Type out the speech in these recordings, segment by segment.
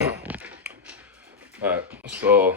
Alright, so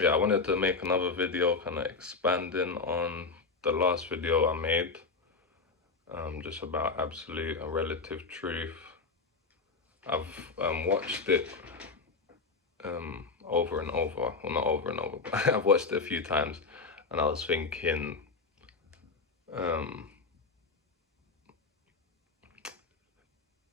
yeah, I wanted to make another video kind of expanding on the last video I made, just about absolute and relative truth. I've watched it over and over, well, not over and over, but I've watched it a few times, and I was thinking, um,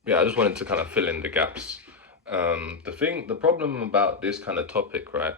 yeah, I just wanted to kind of fill in the gaps. The problem about this kind of topic, right,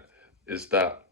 is that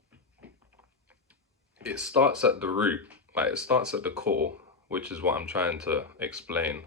it starts at the root, like it starts at the core, which is what I'm trying to explain.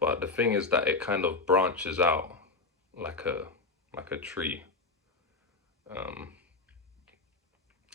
But the thing is that it kind of branches out like a tree. Um,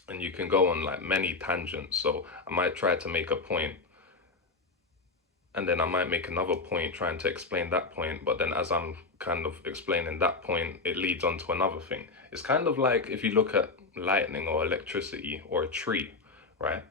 and you can go on like many tangents. So I might try to make a point, and then I might make another point trying to explain that point, but then as I'm kind of explaining that point, it leads on to another thing. It's kind of like if you look at lightning or electricity or a tree, right?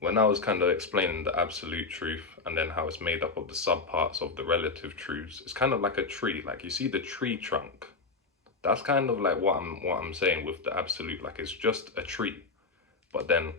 When I was kind of explaining the absolute truth and then how it's made up of the subparts of the relative truths, it's kind of like a tree. Like you see the tree trunk. That's kind of like what I'm saying with the absolute. Like it's just a tree, but then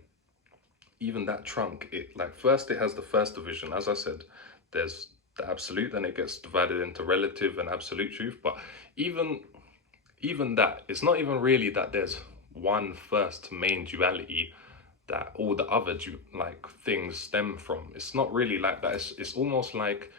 even that trunk, it like first it has the first division. As I said, there's the absolute, then it gets divided into relative and absolute truth. But even even that, it's not even really that there's one first main duality that all the other like things stem from. It's not really like that. It's almost like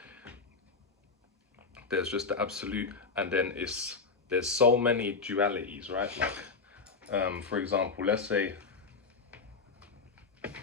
there's just the absolute, and then there's so many dualities, right? Like for example, let's say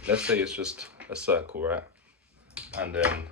it's just a circle, right? And then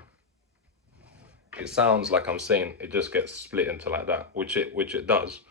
it sounds like I'm saying it just gets split into like that, which it does,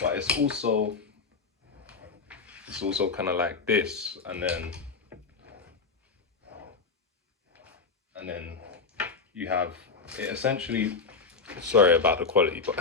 but it's also kind of like this, and then you have it essentially, sorry about the quality, but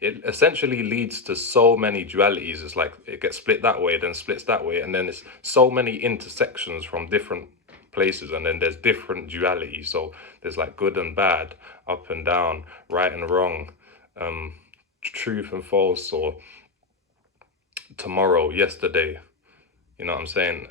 it essentially leads to so many dualities. It's like it gets split that way, then splits that way, and then it's so many intersections from different places, and then there's different dualities. So there's like good and bad, up and down, right and wrong, truth and false, or tomorrow, yesterday. You know what I'm saying?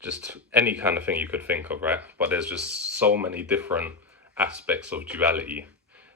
Just any kind of thing you could think of, right? But there's just so many different aspects of duality.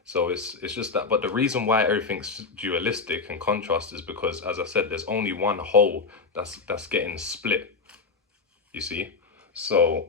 So it's just that. But the reason why everything's dualistic and contrast is because, as I said, there's only one whole that's getting split. You see, so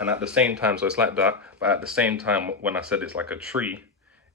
and at the same time, so it's like that. But at the same time, when I said it's like a tree,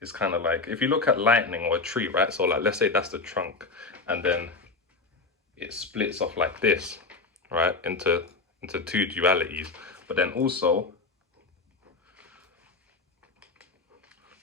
it's kind of like if you look at lightning or a tree, right? So like let's say that's the trunk, and then it splits off like this, right, into two dualities. But then also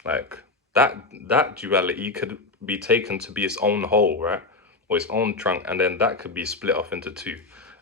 like that duality could be taken to be its own whole, right, or its own trunk, and then that could be split off into two,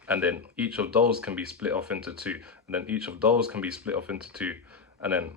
and then each of those can be split off into two, and then each of those can be split off into two, and then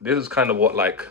this is kind of what like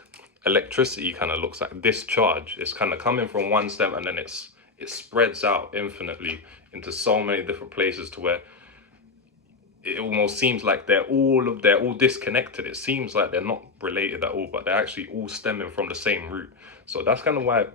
electricity kind of looks like. This charge is kind of coming from one stem, and then it spreads out infinitely into so many different places to where it almost seems like they're all disconnected. It seems like they're not related at all, but they're actually all stemming from the same root. So that's kind of why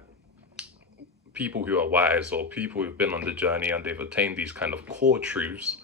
people who are wise, or people who've been on the journey and they've attained these kind of core truths,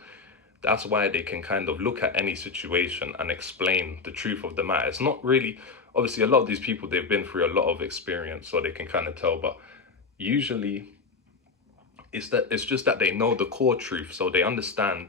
that's why they can kind of look at any situation and explain the truth of the matter. It's not really, obviously a lot of these people, they've been through a lot of experience, so they can kind of tell, but usually it's just that they know the core truth, so they understand.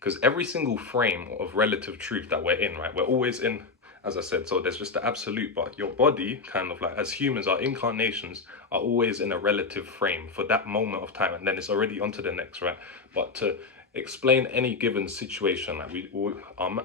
Because every single frame of relative truth that we're in, right, we're always in, as I said, so there's just the absolute, but your body, kind of like as humans, our incarnations are always in a relative frame for that moment of time, and then it's already on to the next, right? But to explain any given situation, like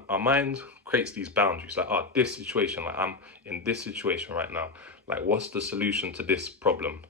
our mind creates these boundaries, like, oh, this situation, like I'm in this situation right now, like what's the solution to this problem?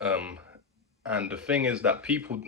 And the thing is that people,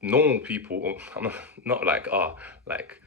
normal people, I'm not like like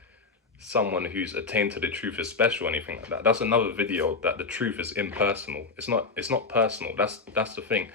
someone who's attained to the truth is special or anything like that. That's another video, that the truth is impersonal. It's not personal. That's the thing.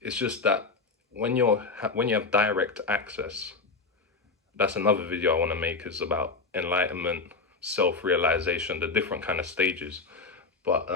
It's just that when you have direct access, that's another video I want to make, is about enlightenment, self-realization, the different kind of stages. But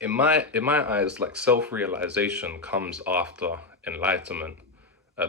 in my eyes, like, self-realization comes after enlightenment.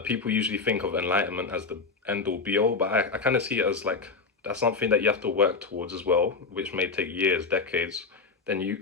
People usually think of enlightenment as the end all be all, but I kind of see it as like, that's something that you have to work towards as well, which may take years, decades. Then you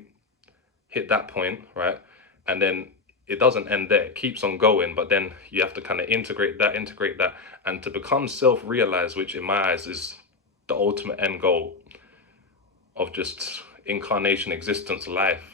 hit that point, right? And then it doesn't end there, it keeps on going, but then you have to kind of integrate that, and to become self-realized, which in my eyes is the ultimate end goal of just incarnation, existence, life.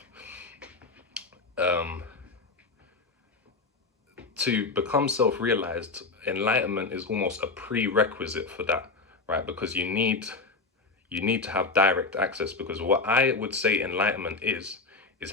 To become self-realized, enlightenment is almost a prerequisite for that, right? Because you need to have direct access, because what I would say enlightenment is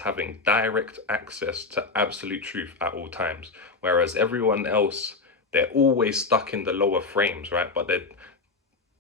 having direct access to absolute truth at all times. Whereas everyone else, they're always stuck in the lower frames, right? But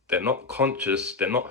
they're not conscious, they're not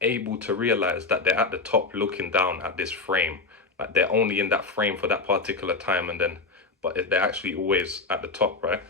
able to realize that they're at the top looking down at this frame. Like, they're only in that frame for that particular time, and then, but they're actually always at the top, right?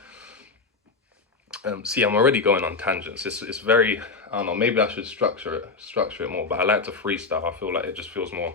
See, I'm already going on tangents. It's very, I don't know, maybe I should structure it more, but I like to freestyle. I feel like it just feels more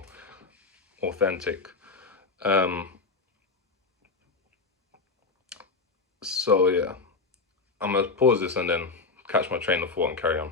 authentic. So yeah, I'm gonna pause this and then catch my train of thought and carry on.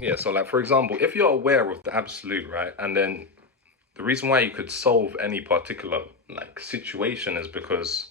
Yeah, so like, for example, if you're aware of the absolute, right, and then the reason why you could solve any particular like situation is because,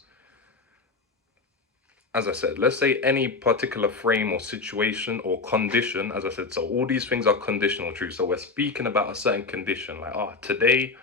as I said, let's say any particular frame or situation or condition, as I said, so all these things are conditional truth. So we're speaking about a certain condition, like, oh, today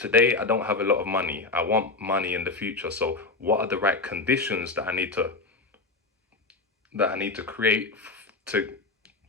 I don't have a lot of money. I want money in the future. So what are the right conditions that I need to create to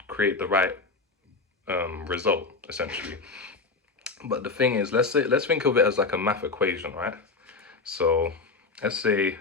create the right result, essentially? But the thing is, let's think of it as like a math equation, right? So let's say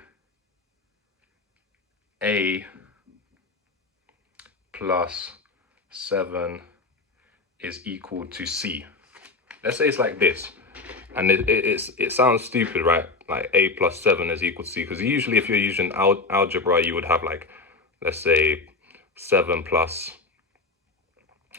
A plus 7 is equal to C. Let's say it's like this. And it sounds stupid, right? Like, A plus 7 is equal to C. Because usually if you're using algebra, you would have like, let's say 7 plus,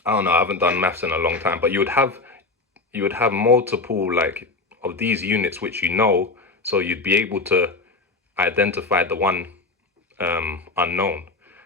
I don't know, I haven't done maths in a long time, but you would have multiple like of these units which you know, so you'd be able to identify the one unknown.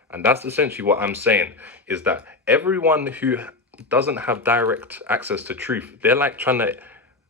And that's essentially what I'm saying, is that everyone who doesn't have direct access to truth, they're like trying to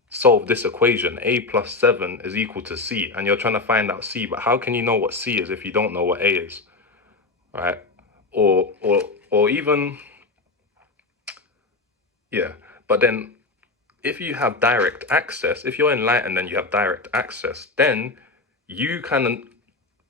solve this equation, A plus 7 is equal to C, and you're trying to find out C, but how can you know what C is if you don't know what A is, right? Or even, yeah, but then if you have direct access, if you're enlightened and you have direct access, then you kind of,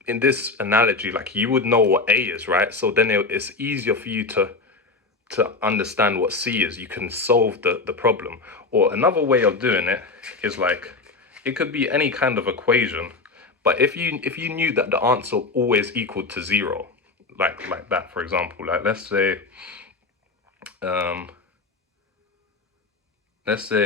in this analogy, like, you would know what A is, right? So then it's easier for you to understand what C is. You can solve the problem. Or another way of doing it is like, it could be any kind of equation, but if you knew that the answer always equaled to 0, like that, for example, like, let's say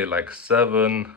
like 7,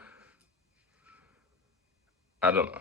I don't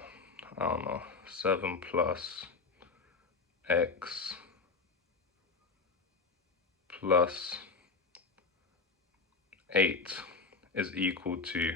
know, 7 plus x plus 8 is equal to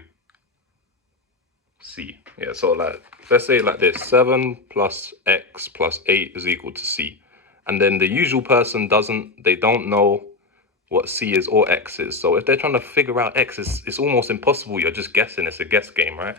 C. Yeah, so like, let's say like this, 7 plus x plus 8 is equal to C. And then the usual person they don't know what C is or X is. So if they're trying to figure out X, it's almost impossible. You're just guessing. It's a guess game, right?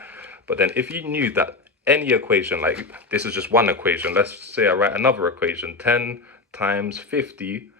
But then if you knew that any equation, like, this is just one equation. Let's say I write another equation, 10 times 50,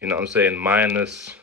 you know what I'm saying, minus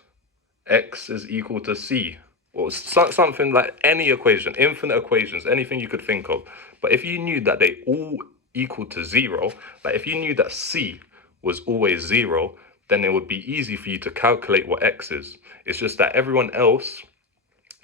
X is equal to C. Or something like, any equation, infinite equations, anything you could think of. But if you knew that they all equal to 0, like, if you knew that C was always 0, then it would be easy for you to calculate what X is. It's just that everyone else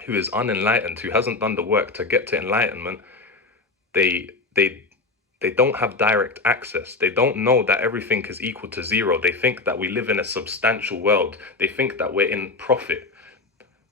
who is unenlightened, who hasn't done the work to get to enlightenment, they don't have direct access. They don't know that everything is equal to 0. They think that we live in a substantial world. They think that we're in profit.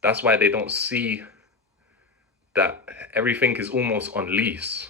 That's why they don't see that everything is almost on lease.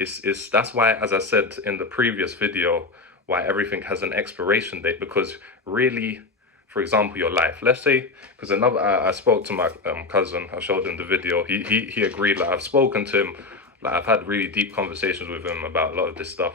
It's that's why, as I said in the previous video, why everything has an expiration date. Because really, for example, your life. Let's say, because I spoke to my cousin. I showed him the video. He agreed. Like, I've spoken to him. Like, I've had really deep conversations with him about a lot of this stuff.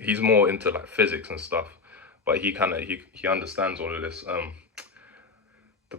He's more into like physics and stuff, but he understands all of this. The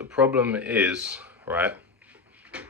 the problem is, right,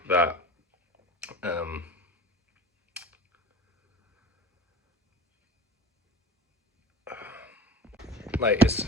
that like it's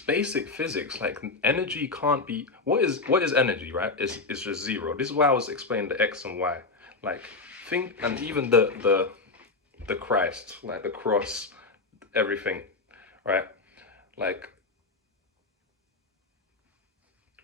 basic physics. Like, energy can't be, what is energy, right? It's just zero. This is why I was explaining the X and Y. Like, think, and even the Christ, like the cross, everything, right? Like,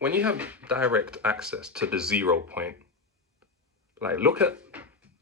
when you have direct access to the 0 point, like,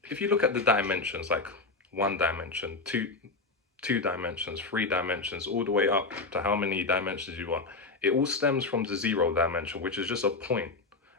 if you look at the dimensions, like 1 dimension, two dimensions, 3 dimensions, all the way up to how many dimensions you want, it all stems from the 0 dimension, which is just a point,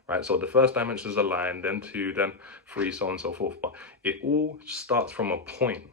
right? So the first dimension is a line, then 2, then 3, so on and so forth. But it all starts from a point,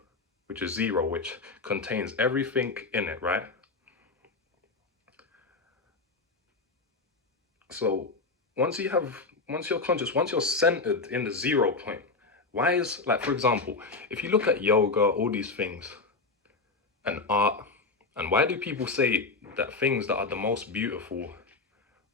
which is 0, which contains everything in it, right? So once you're conscious, once you're centered in the 0 point, why is, like, for example, if you look at yoga, all these things, and art, and why do people say that things that are the most beautiful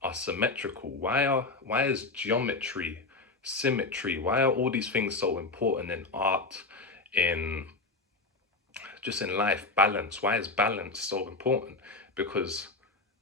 are symmetrical? Why is geometry, symmetry, why are all these things so important in art, in just in life? Balance, why is balance so important? Because,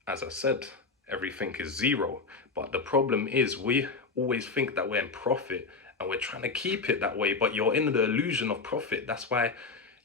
as I said, everything is 0. But the problem is, we always think that we're in profit and we're trying to keep it that way, but you're in the illusion of profit. That's why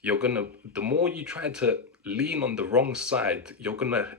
the more you try to lean on the wrong side, you're gonna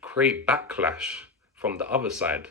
create backlash from the other side.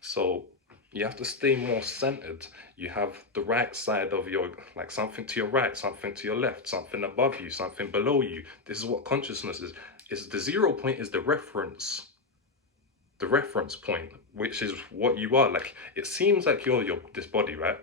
So you have to stay more centered. You have the right side of your, like, something to your right, something to your left, something above you, something below you. This is what consciousness is. Is the 0 point is the reference point, which is what you are. Like, it seems like you're this body, right?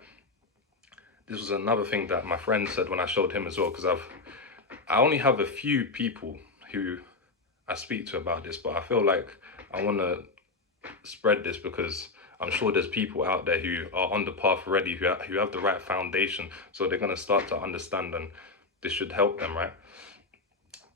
This was another thing that my friend said when I showed him as well, because I only have a few people who I speak to about this, but I feel like I want to spread this, because I'm sure there's people out there who are on the path already, who have the right foundation, so they're going to start to understand, and this should help them, right?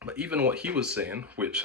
But even what he was saying, which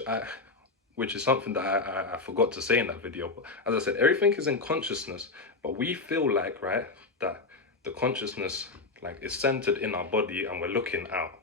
is something that I forgot to say in that video, but as I said, everything is in consciousness, but we feel like, right, that the consciousness, like, is centered in our body and we're looking out,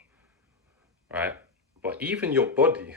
right? But even your body,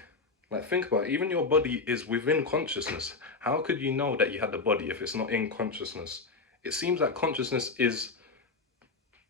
like, think about it, even your body is within consciousness. How could you know that you had the body if it's not in consciousness? It seems like consciousness is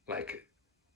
like,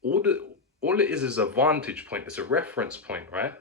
all it is a vantage point. It's a reference point, right?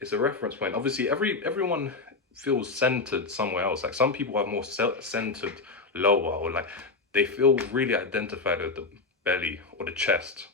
It's a reference point. Obviously, everyone feels centered somewhere else. Like, some people are more centered lower, or like they feel really identified with the belly or the chest.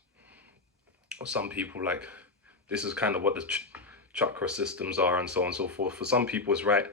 Or some people, like, this is kind of what the chakra systems are, and so on and so forth. For some people, it's right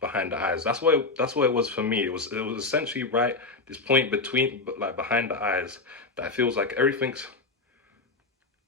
behind the eyes. That's what it was for me. It was essentially right, this point between, like, behind the eyes, that feels like everything's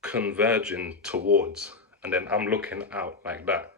converging towards, and then I'm looking out like that.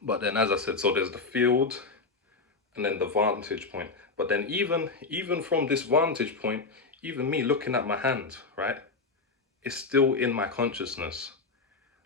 But then, as I said, so there's the field and then the vantage point. But then even from this vantage point, even me looking at my hand, right, it's still in my consciousness.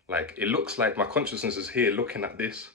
Like, it looks like my consciousness is here looking at this.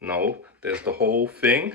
No, there's the whole thing,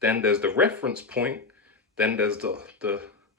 then there's the reference point, then there's the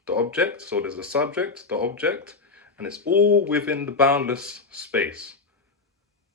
object. So there's the subject, the object, and it's all within the boundless space,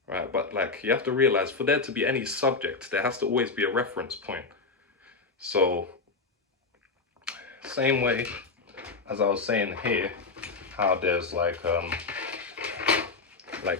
right? But, like, you have to realize, for there to be any subject, there has to always be a reference point. So same way as I was saying here, how there's like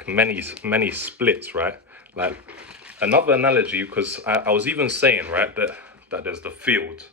many splits, right? Like, another analogy, because I was even saying, right, that there's the field.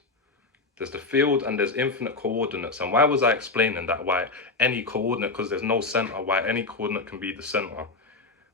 There's the field and there's infinite coordinates. And why was I explaining that? Why any coordinate, because there's no center, why any coordinate can be the center.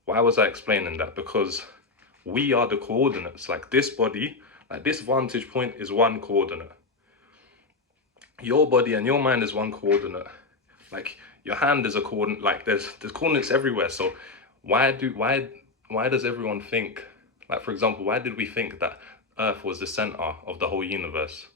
Why was I explaining that? Because we are the coordinates. Like, this body, like, this vantage point is one coordinate. Your body and your mind is one coordinate. Like your hand is a coordinate. Like there's coordinates everywhere. So why does everyone think, like for example, why did we think that Earth was the center of the whole universe?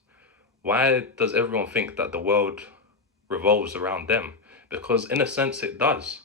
Why does everyone think that the world revolves around them? Because in a sense it does.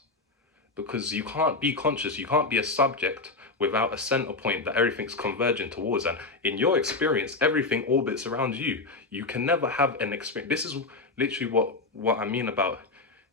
Because you can't be conscious, you can't be a subject without a center point that everything's converging towards. And in your experience, everything orbits around you. You can never have an experience. This is literally what I mean about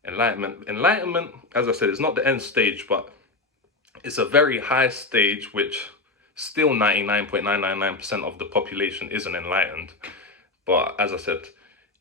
enlightenment. Enlightenment, as I said, is not the end stage, but it's a very high stage, which still 99.999% of the population isn't enlightened. But as I said,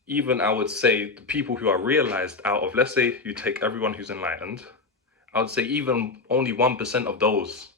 even I would say the people who are realized out of, let's say you take everyone who's enlightened, I would say even only 1% of those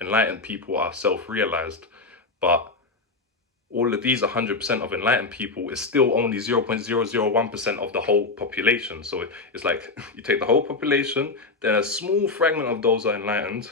enlightened people are self-realized. But all of these 100% of enlightened people is still only 0.001% of the whole population. So it's like you take the whole population, then a small fragment of those are enlightened,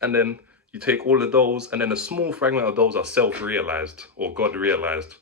and then you take all of those, and then a small fragment of those are self-realized or God-realized.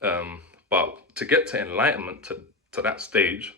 But to get to enlightenment, to that stage,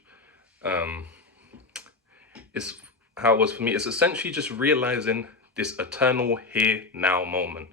it's how it was for me. It's essentially just realizing this eternal here now moment.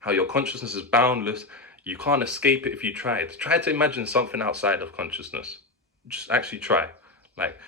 How your consciousness is boundless. You can't escape it if you try. Try to imagine something outside of consciousness. Just actually try. Like,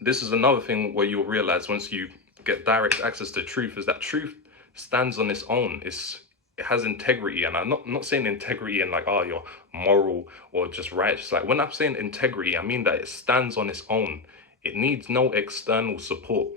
this is another thing where you'll realize once you get direct access to truth, is that truth stands on its own. It has integrity. And I'm not saying integrity in like, oh, you're moral or just righteous. Like when I'm saying integrity, I mean that it stands on its own. It needs no external support.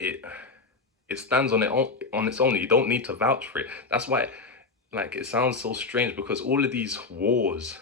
It stands on its own. You don't need to vouch for it. That's why, like, it sounds so strange, because all of these wars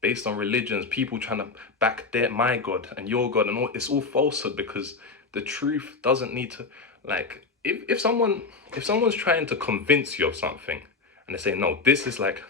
based on religions, people trying to back my God and your God, and all, it's all falsehood, because the truth doesn't need to, like, if someone's trying to convince you of something and they say, no, this is like,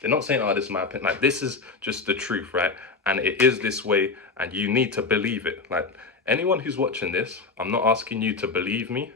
they're not saying, oh, this is my opinion, like, this is just the truth, right? And it is this way, and you need to believe it. Like, anyone who's watching this, I'm not asking you to believe me.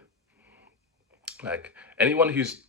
Like, anyone who's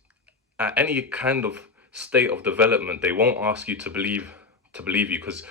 at any kind of state of development, they won't ask you to believe you, because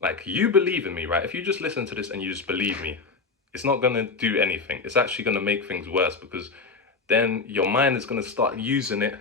like, you believe in me, right? If you just listen to this and you just believe me, it's not going to do anything. It's actually going to make things worse, because then your mind is going to start using it.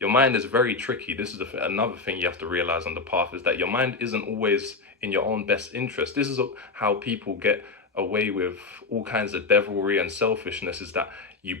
Your mind is very tricky. This is another thing you have to realize on the path, is that your mind isn't always in your own best interest. This is how people get away with all kinds of devilry and selfishness, is that you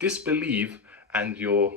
disbelieve, and you're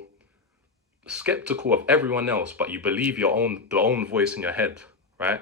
skeptical of everyone else, but you believe the own voice in your head, right?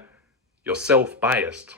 You're self-biased.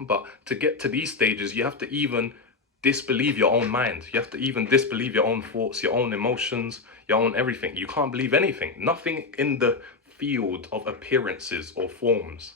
But to get to these stages, you have to even disbelieve your own mind. You have to even disbelieve your own thoughts, your own emotions, your own everything. You can't believe anything. Nothing in the field of appearances or forms.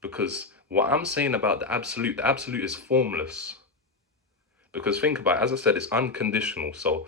Because what I'm saying about the absolute is formless. Because think about it, as I said, it's unconditional. So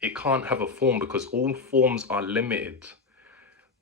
it can't have a form, because all forms are limited.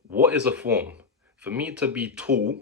What is a form? For me to be tall,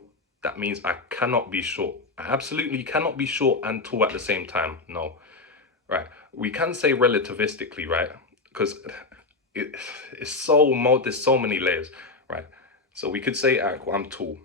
that means I cannot be short. I absolutely cannot be short and tall at the same time. No. Right. We can say relativistically, right? Because it's so there's so many layers, right? So we could say, well, I'm tall.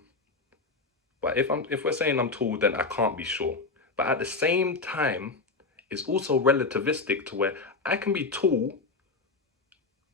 But if we're saying I'm tall, then I can't be short. But at the same time, it's also relativistic to where I can be tall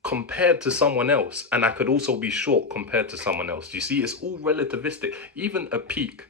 compared to someone else, and I could also be short compared to someone else. You see, it's all relativistic. Even a peak.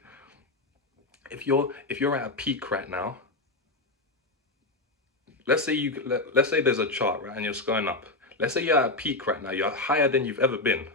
If you're at a peak right now, let's say there's a chart, right, and you're just going up. Let's say you're at a peak right now. You're higher than you've ever been.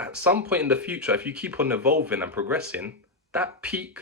At some point in the future, if you keep on evolving and progressing, that peak,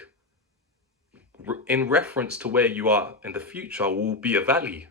in reference to where you are in the future, will be a valley.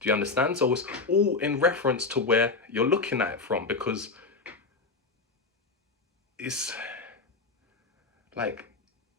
Do you understand? So it's all in reference to where you're looking at it from, because it's like,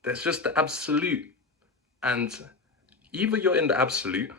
there's just the absolute, and either you're in the absolute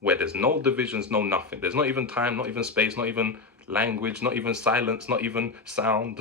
where there's no divisions, no nothing. There's not even time, not even space, not even language, not even silence, not even sound.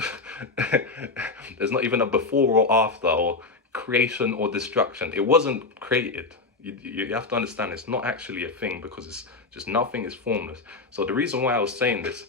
There's not even a before or after, or creation or destruction. It wasn't created. You have to understand, it's not actually a thing, because it's Just nothing is formless. So the reason why I was saying this,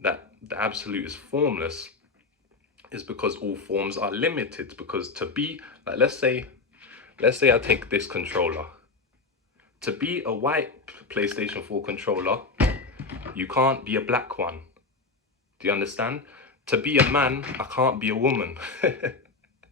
that the absolute is formless, is because all forms are limited. Because to be, like, let's say I take this controller. To be a white PlayStation 4 controller, you can't be a black one. Do you understand? To be a man, I can't be a woman.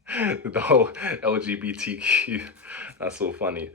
The whole LGBTQ, that's so funny.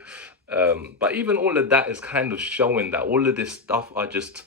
But even all of that is kind of showing that all of this stuff are just,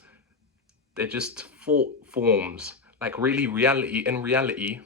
they're just thought forms. Like really in reality,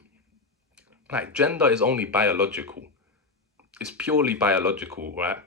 like gender is only biological. It's purely biological, right?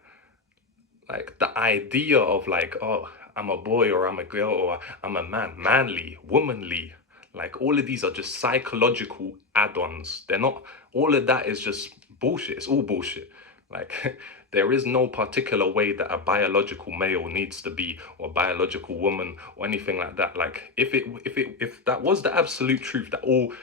Like the idea of like, oh, I'm a boy or I'm a girl or I'm a man, manly, womanly. Like all of these are just psychological add-ons. They're not, all of that is just bullshit. It's all bullshit. Like there is no particular way that a biological male needs to be, or a biological woman or anything like that. Like if that was the absolute truth, that all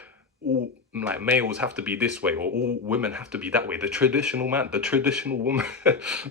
like males have to be this way or all women have to be that way, the traditional man, the traditional woman,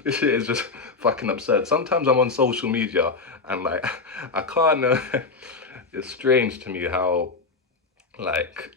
this shit is just fucking absurd. Sometimes I'm on social media and like I can't it's strange to me how like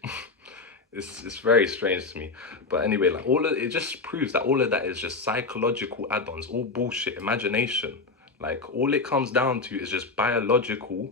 it's very strange to me. But anyway, like all of it just proves that all of that is just psychological add-ons, all bullshit, imagination. Like all it comes down to is just biological,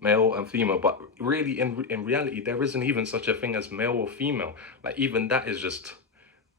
male and female. But really in reality there isn't even such a thing as male or female. Like even that is just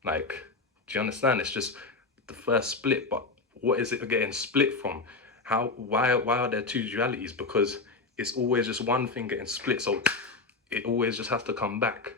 like, do you understand? It's just the first split. But what is it getting split from? Why are there two dualities? Because it's always just one thing getting split, so it always just has to come back.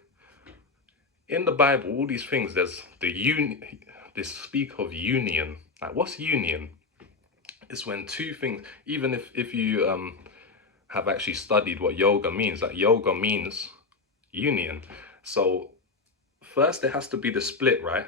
In the Bible, all these things, there's they speak of union. Like what's union? It's when two things, even if you have actually studied what yoga means, like yoga means union. So first there has to be the split, right?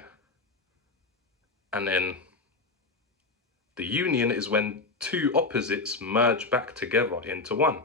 And then the union is when two opposites merge back together into one,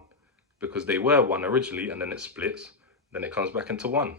because they were one originally and then it splits, then it comes back into one.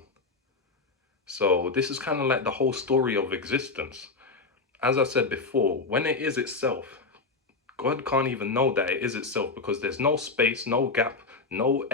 So this is kind of like the whole story of existence. As I said before, when it is itself, God can't even know that it is itself, because there's no space, no gap, no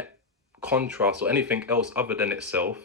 contrast or anything else other than itself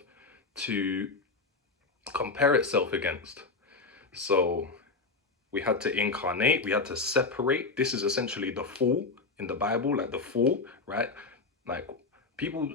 to compare itself against. So we had to incarnate, we had to separate. This is essentially the fall in the Bible, like the fall, right? Like people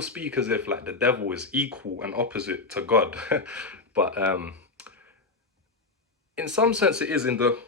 speak as if like the devil is equal and opposite to God. But in some sense it is in the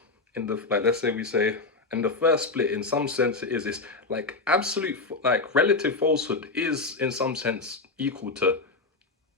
like, let's say we say in the first split, in some sense it is. It's like absolute, like relative falsehood is in some sense equal to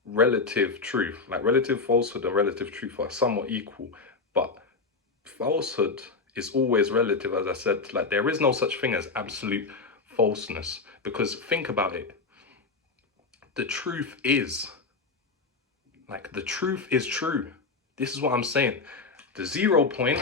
relative truth. Like relative falsehood and relative truth are somewhat equal, but falsehood is always relative. As I said, like there is no such thing as absolute falseness, because think about it, the truth is, like the truth is true. This is what I'm saying. The 0 point,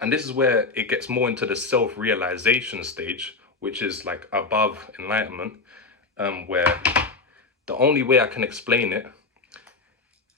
and this is where it gets more into the self-realization stage, which is like above enlightenment, where the only way I can explain it,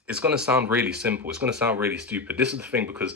it's going to sound really simple, it's going to sound really stupid. This is the thing, because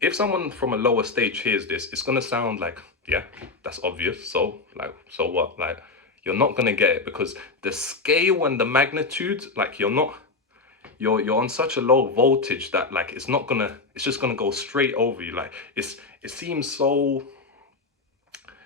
if someone from a lower stage hears this, it's going to sound like, yeah, that's obvious, so like, so what? Like, you're not going to get it, because the scale and the magnitude, like you're on such a low voltage that like it's just gonna go straight over you. Like it seems so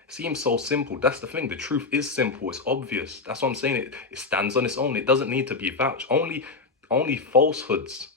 simple. That's the thing, the truth is simple, it's obvious. That's what I'm saying. It stands on its own, it doesn't need to be vouched. Only falsehoods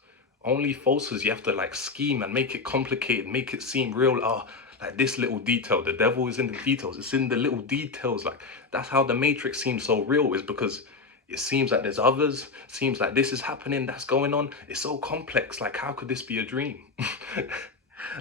you have to like scheme and make it complicated, make it seem real. Like this little detail, the devil is in the details, it's in the little details. Like that's how the Matrix seems so real, is because it seems like there's others, seems like this is happening, that's going on. It's so complex. Like how could this be a dream?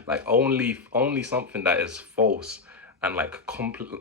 Like only something that is false and like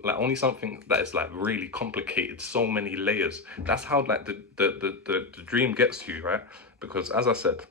only something that is like really complicated, so many layers. That's how like the dream gets to you, right? Because as I said,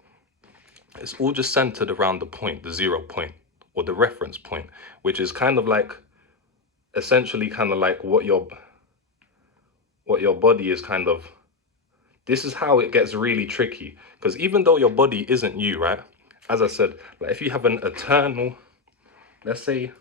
it's all just centered around the point, the 0 point, or the reference point, which is kind of like essentially kind of like what your body is kind of. This is how it gets really tricky, because even though your body isn't you, right? As I said, like if you have an eternal, let's say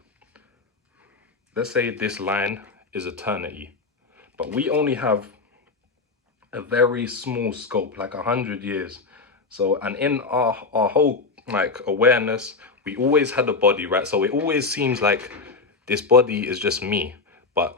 let's say this line is eternity, but we only have a very small scope, like 100 years. So, and in our whole like awareness, we always had a body, right? So it always seems like this body is just me. But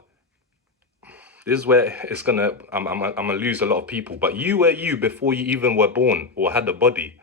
this is where it's gonna, I'm gonna lose a lot of people. But you were you before you even were born or had a body.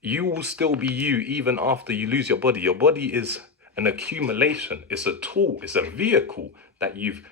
You will still be you even after you lose your body. Your body is an accumulation. It's a tool. It's a vehicle that you've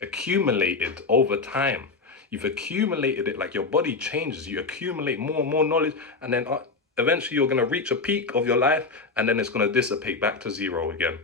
accumulated over time. You've accumulated it, like your body changes. You accumulate more and more knowledge, and then eventually you're gonna reach a peak of your life, and then it's gonna dissipate back to zero again.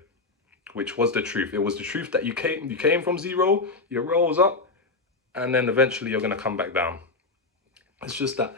Which was the truth. It was the truth that you came from zero, you rose up, and then eventually you're gonna come back down. It's just that.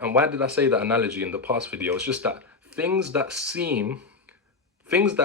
And why did I say that analogy in the past video? It's just that things that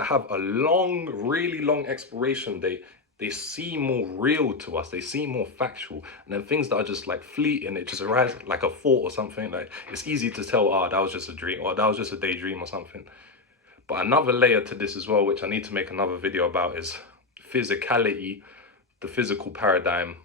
have a long, really long expiration date, they seem more real to us. They seem more factual. And then things that are just like fleeting, it just arrives like a thought or something. Like it's easy to tell, oh, that was just a dream, or that was just a daydream or something. But another layer to this as well, which I need to make another video about, is physicality, the physical paradigm,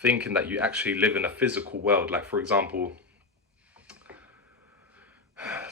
thinking that you actually live in a physical world. Like, for example,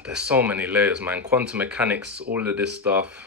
there's so many layers, man. Quantum mechanics, all of this stuff,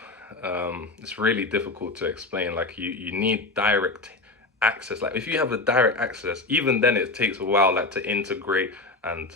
it's really difficult to explain. Like you need direct access. Like if you have a direct access, even then it takes a while like to integrate and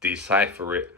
decipher it.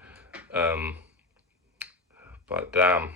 But damn,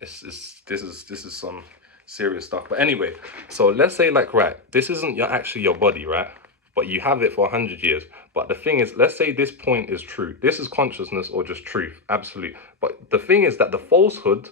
this is some serious stuff. But anyway, so let's say like, right, this isn't actually your body, right? But you have it for 100 years. But the thing is, let's say this point is true. This is consciousness or just truth, absolute. But the thing is that the falsehood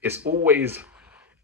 is always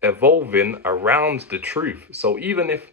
evolving around the truth. So even if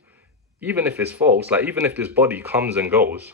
it's false, like even if this body comes and goes,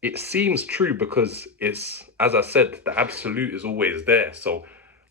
it seems true because it's, as I said, the absolute is always there. So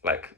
like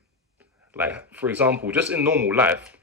for example, just in normal life,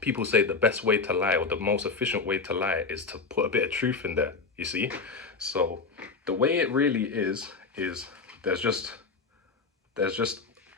people say the best way to lie or the most efficient way to lie is to put a bit of truth in there, you see? So the way it really is there's just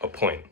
a point.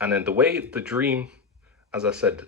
And then the way the dream, as I said,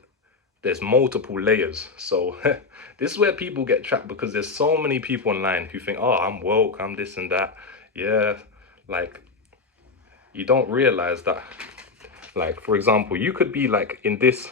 there's multiple layers. So this is where people get trapped, because there's so many people online who think, oh, I'm woke, I'm this and that. Yeah, like you don't realize that, like, for example, you could be like in this,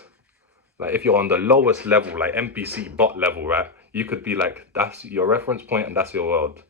like if you're on the lowest level, like NPC bot level, right? You could be like, that's your reference point and that's your world.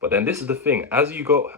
But then this is the thing, as you go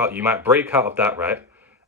out, you might break out of that, right?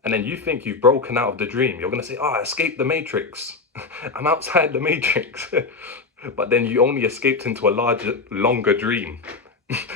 And then you think you've broken out of the dream. You're gonna say, oh, I escaped the matrix. I'm outside the matrix. But then you only escaped into a larger, longer dream.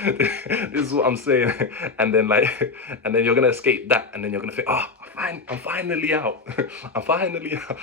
This is what I'm saying. And then you're gonna escape that, and then you're gonna think, oh, I'm finally out. I'm finally out.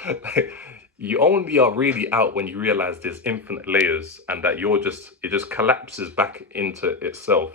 You only are really out when you realize there's infinite layers, and that it just collapses back into itself,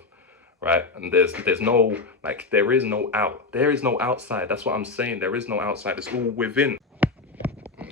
right? And there's no, like, there is no out. There is no outside. That's what I'm saying. There is no outside. It's all within.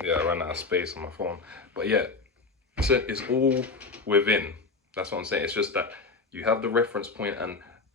Yeah, I ran out of space on my phone. But yeah, so it's all within. That's what I'm saying. It's just that you have the reference point,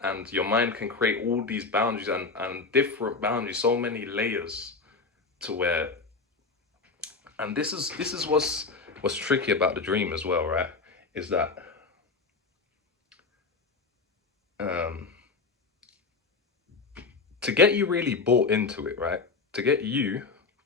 and your mind can create all these boundaries and different boundaries, so many layers, to where, and this is what's tricky about the dream as well, right? Is that to get you really bought into it, right? To get you,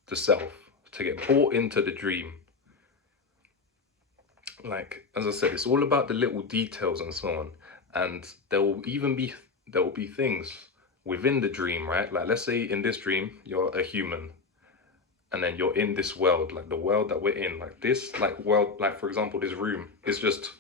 the self, to get bought into the dream, like, as I said, it's all about the little details and so on. And there will be things within the dream, right? Like, let's say in this dream, you're a human, and then you're in this world, like the world that we're in, like this, like world, like for example, this room is just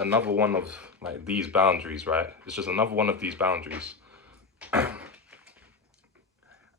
another one of like these boundaries, right? It's just another one of these boundaries.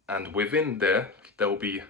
And within there'll be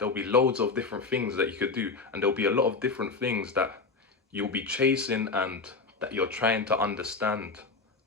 loads of different things that you could do, and there'll be a lot of different things that you'll be chasing and that you're trying to understand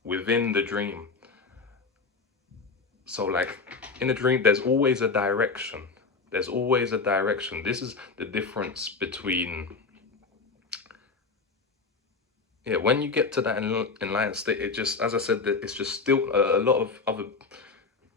within the dream. So like in a dream, there's always a direction. There's always a direction. This is the difference between, yeah, when you get to that enlightened state, it just, as I said, it's just still a lot of other,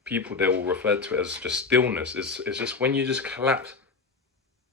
people, they will refer to it as just stillness. It's just when you just collapse,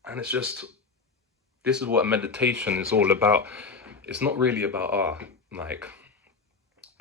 and it's just, this is what meditation is all about. It's not really about like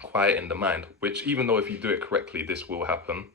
quieting the mind, which, even though if you do it correctly, this will happen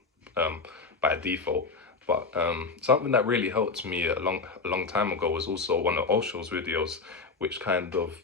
by default. But something that really helped me a long time ago was also one of Osho's videos, which kind of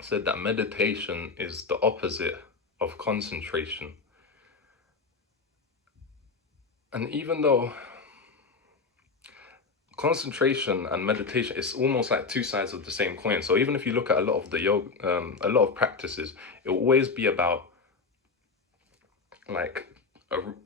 said that meditation is the opposite of concentration. And even though concentration and meditation is almost like two sides of the same coin, so even if you look at a lot of the yoga, a lot of practices, it will always be about like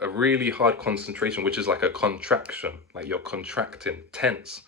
a really hard concentration, which is like a contraction, like you're contracting, tense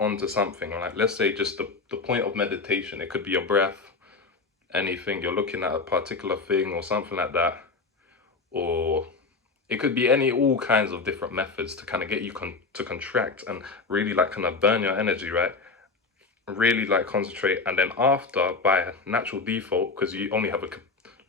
onto something. Like, let's say just the point of meditation, it could be your breath, anything, you're looking at a particular thing or something like that, or it could be all kinds of different methods to kind of get you to contract and really like kind of burn your energy, right? Really like concentrate, and then after, by natural default, because you only have a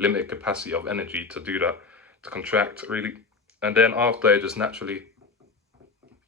limited capacity of energy to do that, to contract really, and then after it just naturally,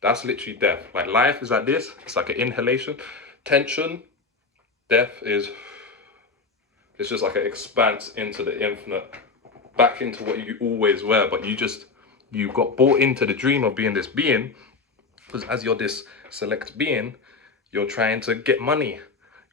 that's literally death. Like, life is like this, it's like an inhalation, tension. Death is, it's just like an expanse into the infinite, back into what you always were, but you got bought into the dream of being this being, because as you're this select being, you're trying to get money,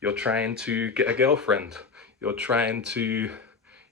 you're trying to get a girlfriend, you're trying to,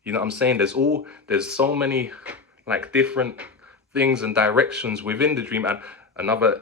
you know what I'm saying? There's so many like different things and directions within the dream. And another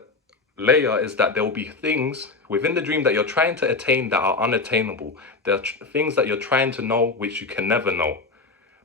layer is that there will be things within the dream that you're trying to attain that are unattainable. There are things that you're trying to know which you can never know.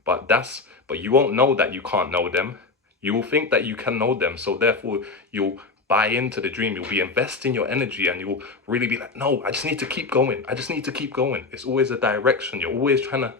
But you won't know that you can't know them. You will think that you can know them. So therefore you'll buy into the dream. You'll be investing your energy, and you'll really be like, no, I just need to keep going. I just need to keep going. It's always a direction. You're always trying to,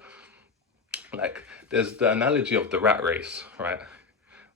like, there's the analogy of the rat race, right?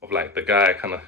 Of like the guy kind of,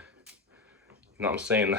you know what I'm saying?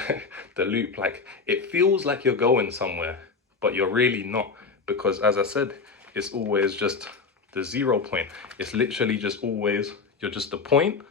The loop, like it feels like you're going somewhere, but you're really not, because as I said, it's always just the 0 point. It's literally just always, you're just the point,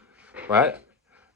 right?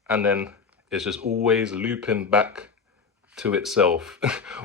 And then it's just always looping back to itself,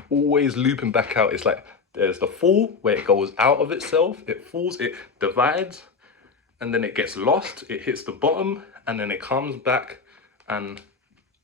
always looping back out. It's like there's the fall where it goes out of itself, it falls, it divides, and then it gets lost, it hits the bottom, and then it comes back and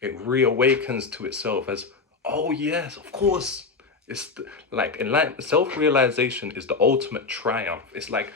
it reawakens to itself as, oh yes, of course. It's like enlightenment, self-realization is the ultimate triumph. It's like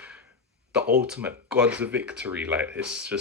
the ultimate God's victory. Like, it's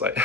like,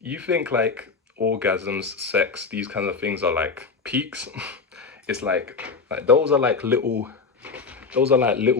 you think like orgasms, sex, these kinds of things are like peaks. It's like those are like little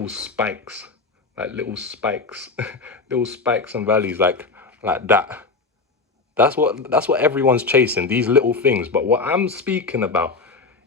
spikes, little spikes and valleys, like that. That's what everyone's chasing, these little things. But what I'm speaking about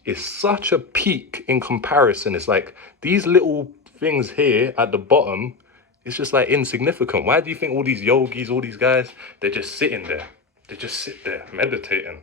is such a peak in comparison. It's like these little things here at the bottom, it's just like insignificant. Why do you think all these yogis, all these guys, they're just sitting there? They just sit there meditating.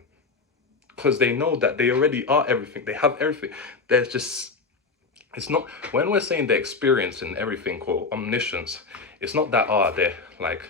Because they know that they already are everything. They have everything. There's just, it's not, when we're saying they're experiencing everything called omniscience, it's not that, they're like,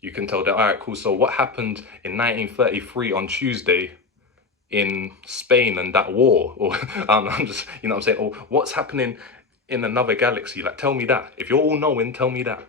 you can tell that, all right, cool, so what happened in 1933 on Tuesday in Spain and that war? Or I'm just, you know what I'm saying? Or what's happening in another galaxy? Like, tell me that. If you're all knowing, tell me that.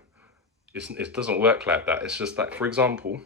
It doesn't work like that. It's just like, for example,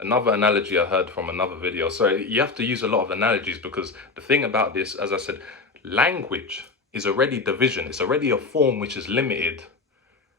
another analogy I heard from another video. Sorry, you have to use a lot of analogies, because the thing about this, as I said, language is already division. It's already a form which is limited.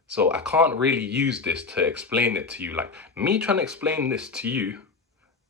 So I can't really use this to explain it to you. Like, me trying to explain this to you,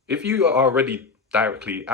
if you are already directly,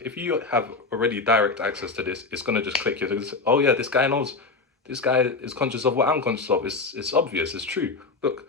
if you have already direct access to this, it's going to just click you. Oh yeah, this guy knows. This guy is conscious of what I'm conscious of. It's obvious, it's true. Look.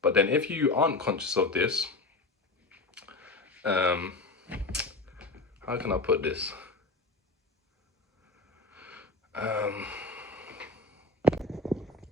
But then if you aren't conscious of this, how can I put this?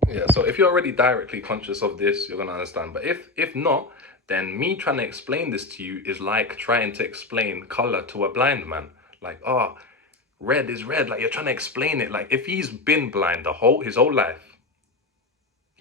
Yeah, so if you're already directly conscious of this, you're going to understand. But if not, then me trying to explain this to you is like trying to explain color to a blind man. Like, red is red. Like, you're trying to explain it. Like, if he's been blind his whole life,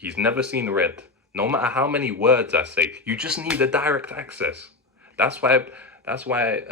He's never seen red. No matter how many words I say, you just need a direct access. That's why, that's why,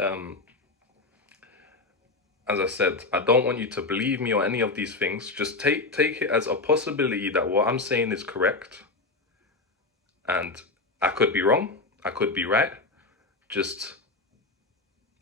as I said, I don't want you to believe me or any of these things. Just take it as a possibility that what I'm saying is correct. And I could be wrong, I could be right. Just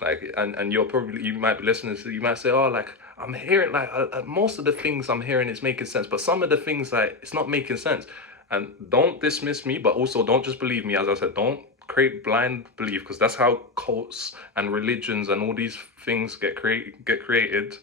like, and you might be listening to, you might say, oh, like, I'm hearing, like, most of the things I'm hearing is making sense, but some of the things, like, it's not making sense. And don't dismiss me, but also don't just believe me. As I said, don't create blind belief, because that's how cults and religions and all these things get created.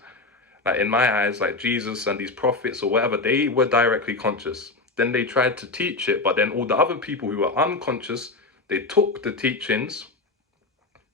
Like, in my eyes, like Jesus and these prophets or whatever, they were directly conscious. Then they tried to teach it, but then all the other people who were unconscious, they took the teachings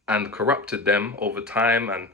and corrupted them over time, and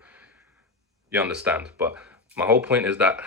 you understand. But my whole point is that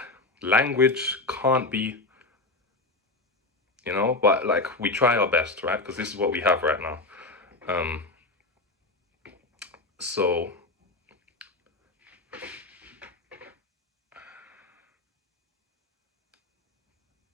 language can't be, but like, we try our best, right? Because this is what we have right now. So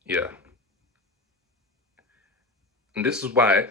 yeah, and this is why,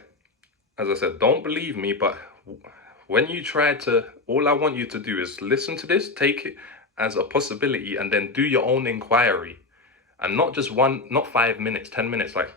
as I said, don't believe me, but when you try to, all I want you to do is listen to this, take it as a possibility, and then do your own inquiry. And not just not 5 minutes, 10 minutes, like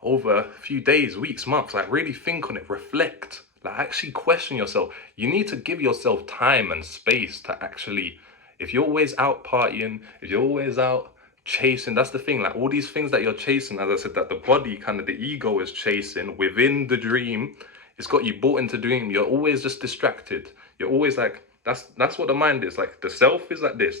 over a few days, weeks, months. Like, really think on it, reflect, like, actually question yourself. You need to give yourself time and space to actually, if you're always out partying, if you're always out chasing, that's the thing, like, all these things that you're chasing, as I said, that the body, kind of the ego is chasing within the dream, it's got you bought into dream. You're always just distracted. You're always like, that's what the mind is. Like, the self is like this,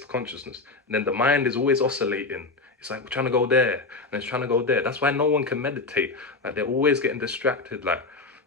the consciousness, and then the mind is always oscillating. It's like, we're trying to go there, and it's trying to go there. That's why no one can meditate. Like, they're always getting distracted. Like,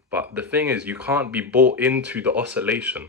but the thing is, you can't be bought into the oscillation.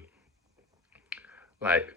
Like,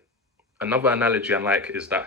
another analogy I like is that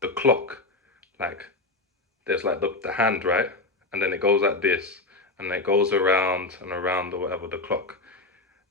the clock, like, there's like the hand, right? And then it goes like this, and it goes around and around, or whatever, the clock.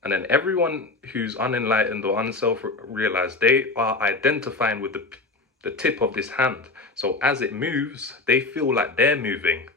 And then everyone who's unenlightened or unself-realized, they are identifying with the tip of this hand. So as it moves, they feel like they're moving.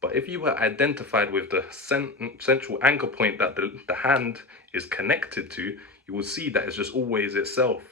But if you were identified with the central anchor point that the hand is connected to, you will see that it's just always itself.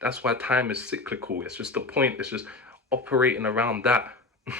That's why time is cyclical. It's just the point. It's just operating around that. Do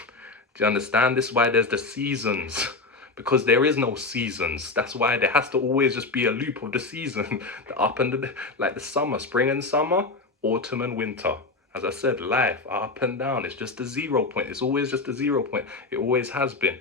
you understand? This is why there's the seasons. Because there is no seasons. That's why there has to always just be a loop of the season. The up and like the summer, spring and summer, autumn and winter. As I said, life, up and down. It's just a 0 point. It's always just a 0 point. It always has been.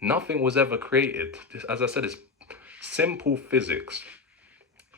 Nothing was ever created. As I said, it's simple physics.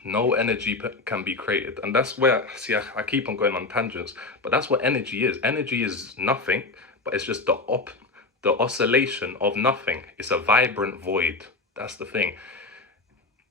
No energy can be created. And that's where, see, I keep on going on tangents, but that's what energy is. Energy is nothing, but it's just the oscillation of nothing. It's a vibrant void. That's the thing.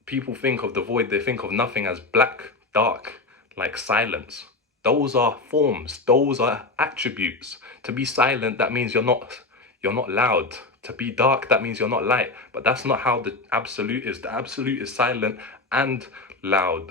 People think of the void, they think of nothing as black, dark, like silence. Those are forms, those are attributes. To be silent, that means you're not loud. To be dark, that means you're not light. But that's not how the absolute is. The absolute is silent and loud.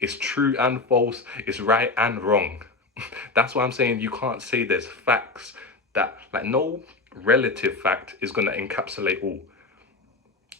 It's true and false. It's right and wrong. That's why I'm saying you can't say there's facts that, like, no relative fact is going to encapsulate all.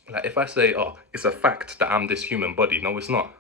Like, if I say, oh, it's a fact that I'm this human body, no, it's not.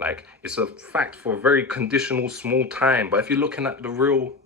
Like, it's a fact for a very conditional small time, but if you're looking at the real,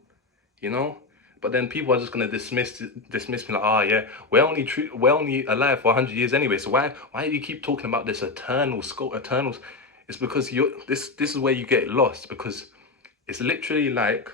but then people are just going to dismiss me, like, oh yeah, we're only alive for 100 years anyway, so why do you keep talking about this eternals? It's because this is where you get lost, because it's literally like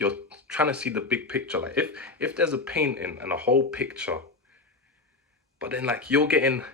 you're trying to see the big picture. Like, if there's a painting and a whole picture, but then, like, you're getting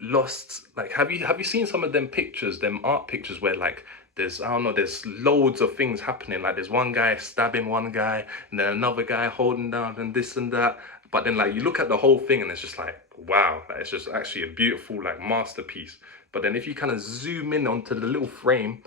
lost. Like, have you seen some of them pictures, them art pictures, where, like, there's, I don't know, there's loads of things happening. Like, there's one guy stabbing one guy, and then another guy holding down, and this and that. But then, like, you look at the whole thing and it's just like, wow, like, it's just actually a beautiful, like, masterpiece. But then if you kind of zoom in onto the little frame,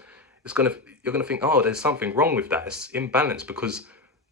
you're gonna think, oh, there's something wrong with that. It's imbalanced, because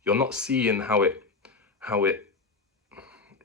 you're not seeing how it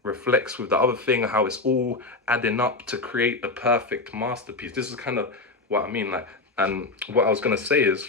reflects with the other thing, how it's all adding up to create the perfect masterpiece. This is kind of what I mean. Like, and what I was gonna say is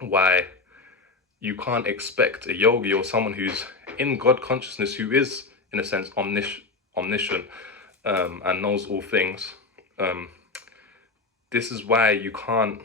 why you can't expect a yogi or someone who's in God consciousness, who is in a sense omniscient, and knows all things, this is why you can't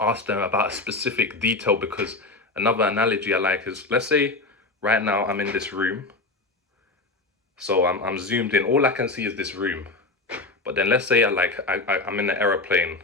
ask them about a specific detail, because another analogy I like is, let's say right now I'm in this room, so I'm zoomed in, all I can see is this room. But then let's say I'm in an aeroplane,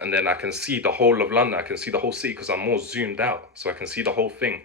and then I can see the whole of London, I can see the whole city because I'm more zoomed out, so I can see the whole thing.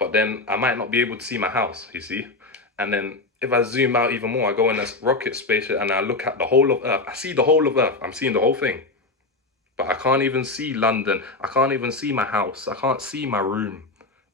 But then I might not be able to see my house, you see? And then if I zoom out even more, I go in a rocket spaceship and I look at the whole of Earth. I see the whole of Earth, I'm seeing the whole thing. But I can't even see London, I can't even see my house, I can't see my room,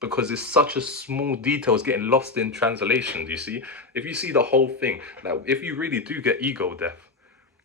because it's such a small detail, it's getting lost in translation, you see? If you see the whole thing, like if you really do get ego death,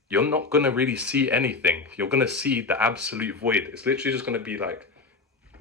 you're not gonna really see anything. You're gonna see the absolute void. It's literally just gonna be like,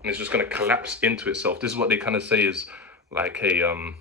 and it's just gonna collapse into itself. This is what they kind of say is like a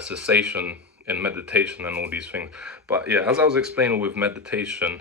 cessation in meditation and all these things. But yeah, as I was explaining with meditation,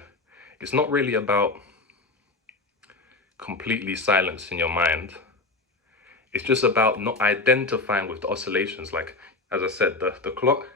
it's not really about completely silencing your mind. It's just about not identifying with the oscillations. Like, as I said, the clock,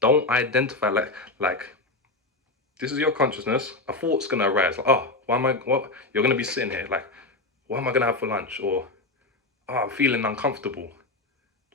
don't identify like this is your consciousness. A thought's gonna arise. Like, oh, what? You're gonna be sitting here like, what am I gonna have for lunch? Or, oh, I'm feeling uncomfortable.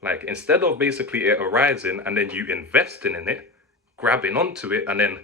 Like, instead of basically it arising and then you investing in it, grabbing onto it, and then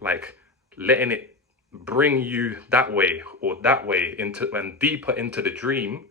like letting it bring you that way or that way into and deeper into the dream,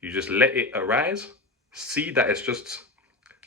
you just let it arise, see that it's just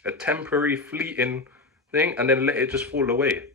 a temporary fleeting thing, and then let it just fall away.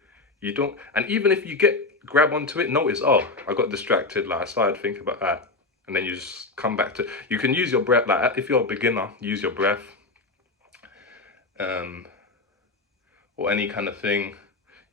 You don't, and even if you grab onto it, notice, oh, I got distracted, like I started thinking about that, and then you just come back to, you can use your breath, like if you're a beginner, use your breath, or any kind of thing.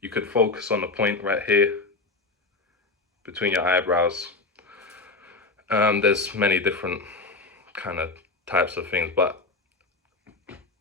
You could focus on the point right here, between your eyebrows. There's many different kind of types of things, but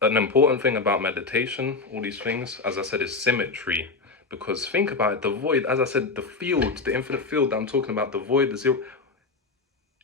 an important thing about meditation, all these things, as I said, is symmetry. Because think about it, the void, as I said, the field, the infinite field that I'm talking about, the void, the zero,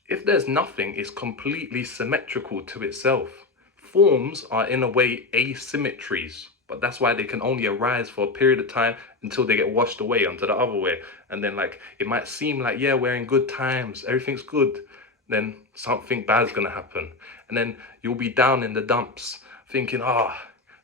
if there's nothing, it's completely symmetrical to itself. Forms are in a way asymmetries, but that's why they can only arise for a period of time until they get washed away onto the other way. And then like, it might seem like, yeah, we're in good times, everything's good. Then something bad's gonna happen. And then you'll be down in the dumps thinking,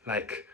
like,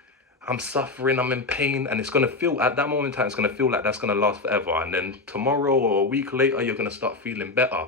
I'm suffering, I'm in pain, and it's gonna feel, at that moment in time, it's gonna feel like that's gonna last forever. And then tomorrow or a week later, you're gonna start feeling better.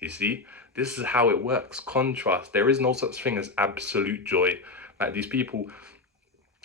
You see, this is how it works. Contrast. There is no such thing as absolute joy. Like these people,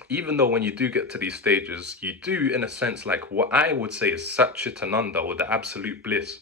even though when you do get to these stages, you do, in a sense, like what I would say is Satchitananda, or the absolute bliss,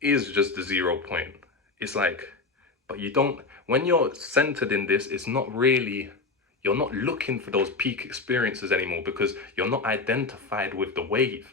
is just the 0 point. It's like, but you don't, when you're centered in this, it's not really, you're not looking for those peak experiences anymore, because you're not identified with the wave.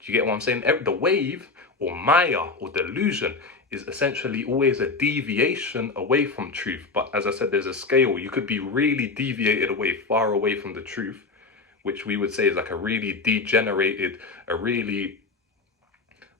Do you get what I'm saying? The wave, or Maya, or delusion, is essentially always a deviation away from truth. But as I said, there's a scale. You could be really deviated away, far away from the truth, which we would say is like a really degenerated, a really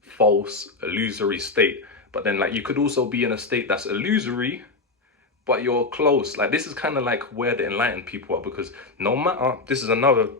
false, illusory state. But then like you could also be in a state that's illusory, but you're close. Like this is kind of like where the enlightened people are, because no matter, this is another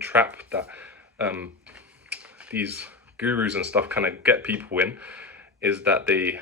trap that these gurus and stuff kind of get people in, is that they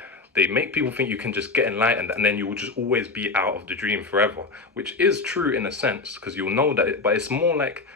make people think you can just get enlightened and then you will just always be out of the dream forever, which is true in a sense, because you'll know that, but it's more like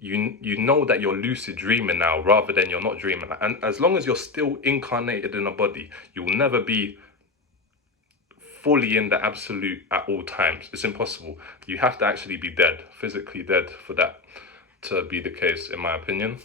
you know that you're lucid dreaming now rather than you're not dreaming. And as long as you're still incarnated in a body, you'll never be fully in the absolute at all times. It's impossible. You have to actually be dead, physically dead, for that to be the case, in my opinion.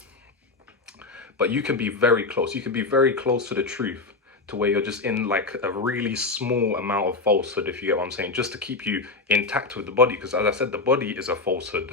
But you can be very close. You can be very close to the truth, to where you're just in like a really small amount of falsehood, if you get what I'm saying, just to keep you intact with the body. Because as I said, the body is a falsehood.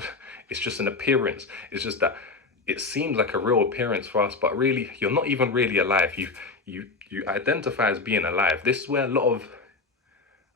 It's just an appearance. It's just that it seems like a real appearance for us, but really you're not even really alive. You identify as being alive. This is where a lot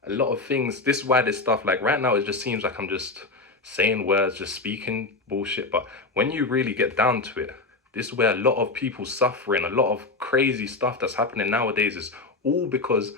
of things, this is why this stuff, like right now, it just seems like I'm just saying words, just speaking bullshit. But when you really get down to it, this is where a lot of people suffering, a lot of crazy stuff that's happening nowadays is all because,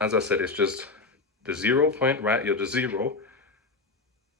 as I said, it's just The 0 point, right? You're the zero.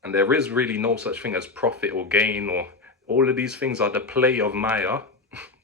And there is really no such thing as profit or gain, or all of these things are the play of Maya,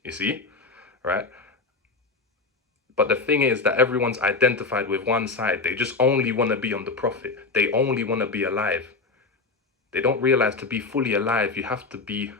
you see, right? But the thing is that everyone's identified with one side. They just only want to be on the profit. They only want to be alive. They don't realize to be fully alive, you have to be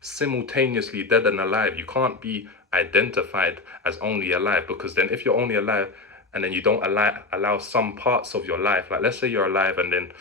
simultaneously dead and alive. You can't be identified as only alive, because then if you're only alive and then you don't allow some parts of your life, like let's say you're alive and then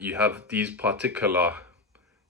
you have these particular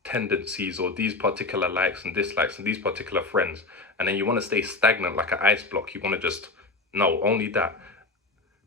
tendencies or these particular likes and dislikes and these particular friends, and then you want to stay stagnant like an ice block. You want to just, no, only that.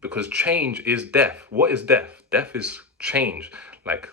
Because change is death. What is death? Death is change. Like,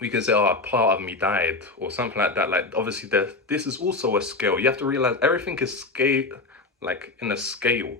we can say, oh, a part of me died or something like that. Like, obviously, this is also a scale. You have to realize everything is scale, like in a scale.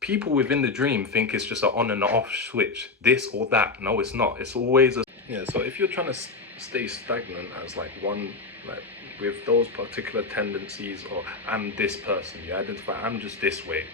People within the dream think it's just an on and off switch, this or that. No, it's not. It's always a, yeah. So if you're trying to stay stagnant as like one, like with those particular tendencies, or I'm this person, you identify, I'm just this way,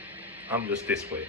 I'm just this way.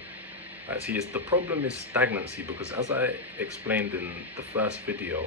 See, the problem is stagnancy, because as I explained in the first video,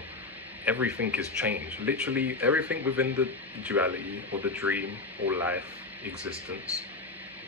everything is change. Literally everything within the duality or the dream or life existence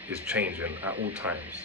is changing at all times.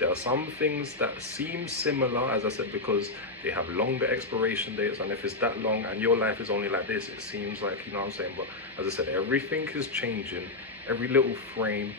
There are some things that seem similar, as I said, because they have longer expiration dates, and if it's that long and your life is only like this, it seems like, you know what I'm saying? But as I said, everything is changing, every little frame,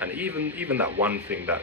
and even that one thing that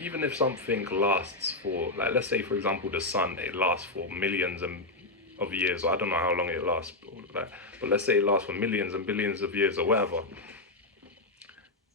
even if something lasts for, like, let's say for example the sun, it lasts for millions of years, or I don't know how long it lasts, but let's say it lasts for millions and billions of years or whatever.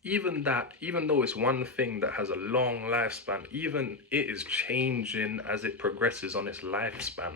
Even though it's one thing that has a long lifespan, even it is changing as it progresses on its lifespan.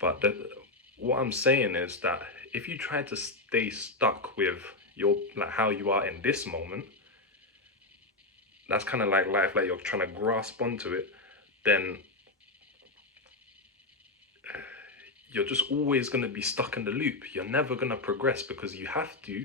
But what I'm saying is that if you try to stay stuck with your, like, how you are in this moment, that's kind of like life, like you're trying to grasp onto it, then you're just always going to be stuck in the loop. You're never going to progress, because you have to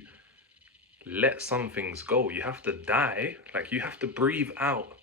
let some things go. You have to die. Like, you have to breathe out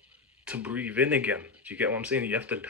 to breathe in again. Do you get what I'm saying? You have to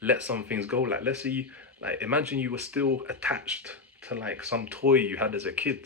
let some things go. Like, let's say, like, imagine you were still attached to like some toy you had as a kid.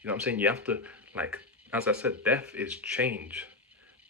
You know what I'm saying? You have to, like, as I said, death is change,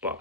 but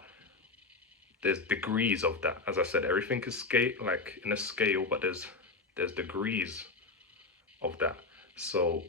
there's degrees of that. As I said, everything is scale, like in a scale, but there's degrees of that. So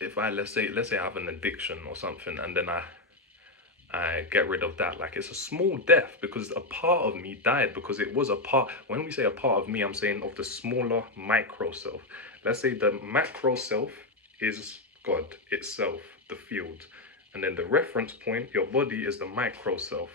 if let's say I have an addiction or something, and then I get rid of that, like, it's a small death, because a part of me died, because it was a part. When we say a part of me, I'm saying of the smaller micro self. Let's say the macro self is God itself, the field, and then the reference point, your body, is the micro self,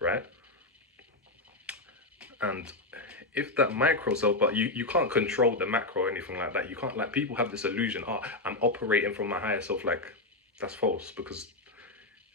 right? And if that micro self, but you can't control the macro or anything like that. You can't, like, people have this illusion, oh, I'm operating from my higher self. Like, that's false, because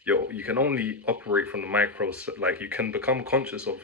you can only operate from the micro. Like, you can become conscious of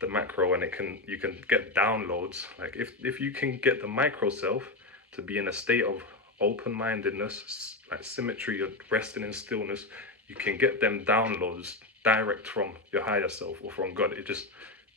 the macro, and you can get downloads. Like, if you can get the micro self to be in a state of open-mindedness, like symmetry, you're resting in stillness, you can get them downloads direct from your higher self or from God. It just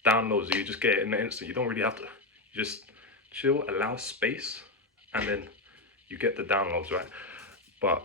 downloads you. Just get it in an instant. You don't really have to. You just chill, allow space, and then you get the downloads, right? But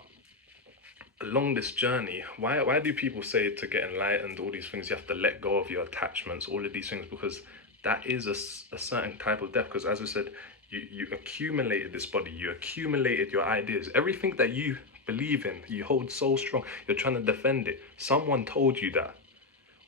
along this journey, why do people say to get enlightened, all these things, you have to let go of your attachments, all of these things? Because that is a certain type of death. Because as I said, you accumulated this body, you accumulated your ideas, everything that you believe in, you hold so strong, you're trying to defend it. Someone told you that,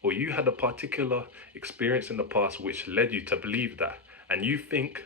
or you had a particular experience in the past which led you to believe that, and you think,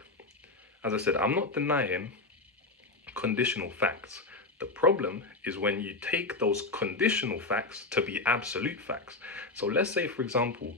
as I said, I'm not denying conditional facts. The problem is when you take those conditional facts to be absolute facts. So let's say, for example,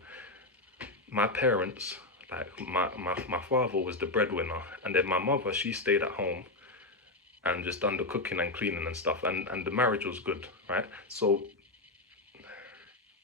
my parents, like my father was the breadwinner, and then my mother, she stayed at home and just done the cooking and cleaning and stuff, and the marriage was good, right? So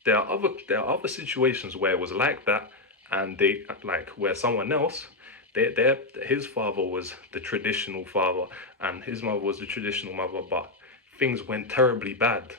there are other situations where it was like that, and they, like, where someone else, his father was the traditional father and his mother was the traditional mother, but things went terribly bad.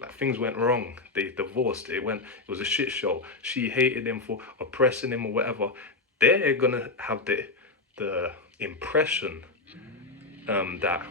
like things went wrong, they divorced, it was a shit show, she hated him for oppressing him or whatever, they're gonna have the impression that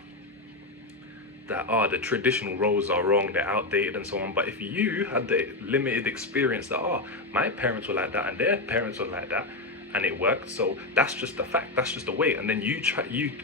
the traditional roles are wrong, they're outdated and so on. But if you had the limited experience that my parents were like that and their parents were like that, and it worked, so that's just the fact, that's just the way, and then you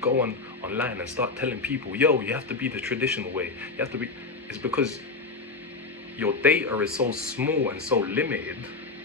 go online and start telling people, yo, you have to be the traditional way, you have to be, it's because your data is so small and so limited,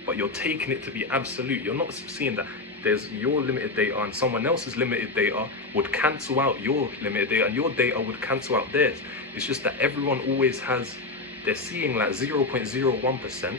but you're taking it to be absolute. You're not seeing that there's your limited data and someone else's limited data would cancel out your limited data and your data would cancel out theirs. It's just that everyone always has, they're seeing like 0.01%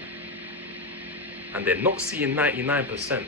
and they're not seeing 99%.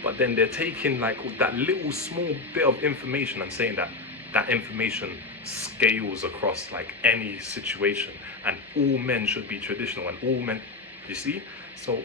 But then they're taking like that little small bit of information and saying that that information scales across like any situation and all men should be traditional and all men, you see? So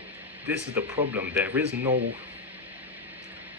this is the problem. There is no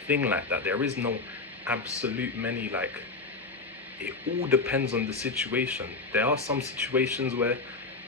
thing like that. There is no absolute many, like, it all depends on the situation. There are some situations where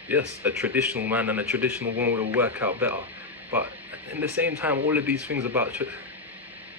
yes, a traditional man and a traditional woman will work out better, but in the same time, all of these things about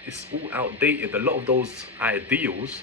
it's all outdated. A lot of those ideals,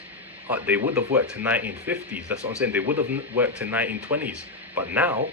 they would have worked in 1950s. That's what I'm saying. They would have worked in 1920s. But now,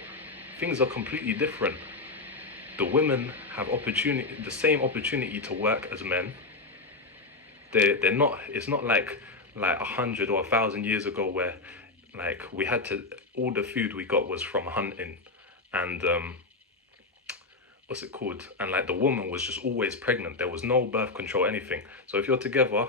things are completely different. The women have the same opportunity to work as men. They're not. It's not like 100 or 1,000 years ago where, like, we had to. All the food we got was from hunting, and what's it called? And like the woman was just always pregnant. There was no birth control, anything. So if you're together,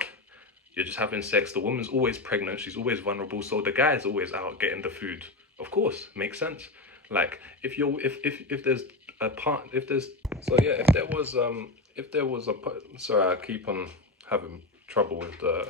you're just having sex, the woman's always pregnant, she's always vulnerable, so the guy's always out getting the food. Of course, makes sense. Like if there's a part, if there's, so yeah, if there was a, sorry, I keep on having trouble with the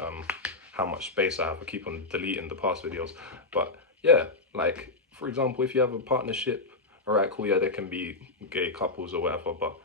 how much space I have. I keep on deleting the past videos. But yeah, like for example, if you have a partnership, all right, cool, yeah, there can be gay couples or whatever, but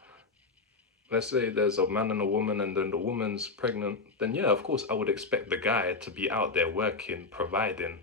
let's say there's a man and a woman and then the woman's pregnant, then yeah, of course, I would expect the guy to be out there working, providing,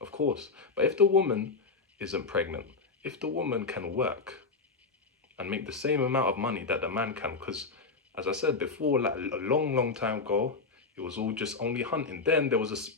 of course. But if the woman isn't pregnant, if the woman can work and make the same amount of money that the man can, because as I said before, like a long time ago, it was all just only hunting. Then there was a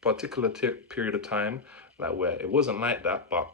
particular period of time like where it wasn't like that, but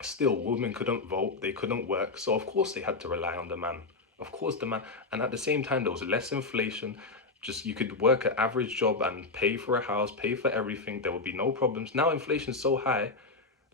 still women couldn't vote, they couldn't work, so of course they had to rely on the man. Of course the man, and at the same time there was less inflation, just you could work an average job and pay for a house, pay for everything, there would be no problems. Now inflation's so high,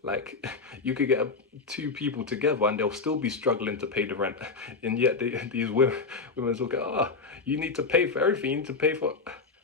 like you could get two people together and they'll still be struggling to pay the rent, and yet these women will go, you need to pay for everything, you need to pay for,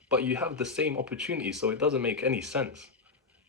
but you have the same opportunity, so it doesn't make any sense.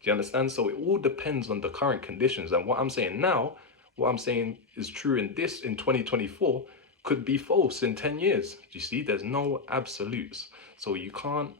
Do you understand? So it all depends on the current conditions. And what I'm saying now, what I'm saying is true in 2024 could be false in 10 years. Do you see? There's no absolutes. So you can't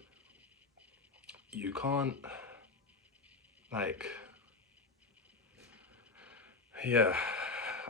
like, yeah,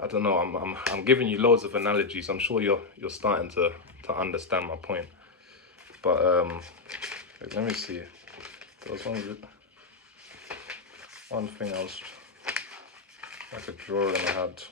I don't know. I'm giving you loads of analogies. I'm sure you're starting to understand my point. But wait, let me see. There was one thing I was like a drawing I had.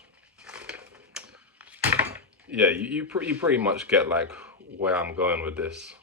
Yeah, you pretty much get like where I'm going with this,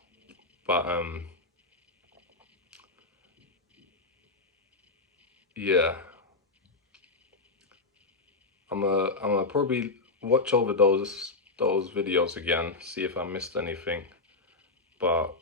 but yeah, I'm gonna probably watch over those videos again, see if I missed anything. But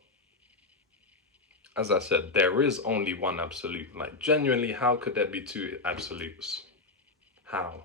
as I said, there is only one absolute. Like genuinely, how could there be two absolutes? How?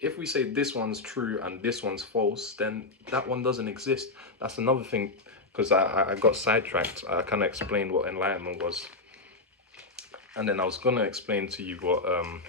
If we say this one's true and this one's false, then that one doesn't exist. That's another thing, because I got sidetracked. I kind of explained what enlightenment was. And then I was going to explain to you what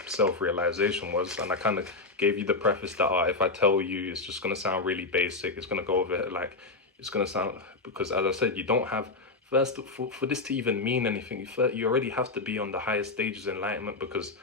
self-realization was. And I kind of gave you the preface that if I tell you, it's just going to sound really basic. It's going to go over it like, it's going to sound, because as I said, you don't have, first, for this to even mean anything, you already have to be on the highest stages of enlightenment, because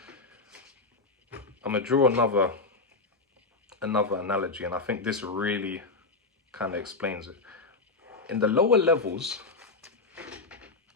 I'm going to draw another analogy, and I think this really kind of explains it. In the lower levels,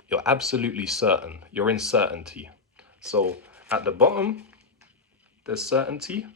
you're absolutely certain, you're in certainty. So at the bottom, there's certainty.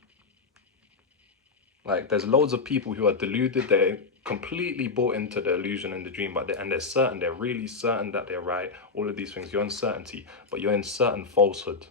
Like there's loads of people who are deluded, they're completely bought into the illusion and the dream, and they're certain, they're really certain that they're right. All of these things, you're in certainty, but you're in certain falsehood.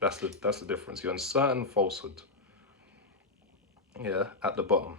That's the difference. You're in certain falsehood. Yeah, at the bottom.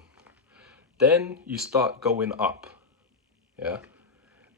Then you start going up. Yeah.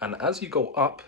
And as you go up,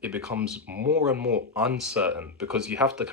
it becomes more and more uncertain because you have to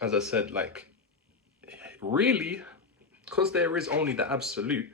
as I said, like, really, because there is only the absolute.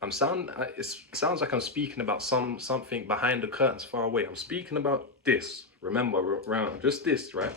It sounds like I'm speaking about something behind the curtains far away. I'm speaking about this. Remember, around just this, right?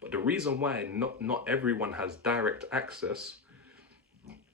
But the reason why not everyone has direct access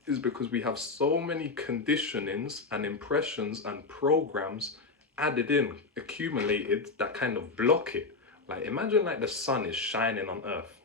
is because we have so many conditionings and impressions and programs added in, accumulated, that kind of block it. Like imagine like the sun is shining on Earth,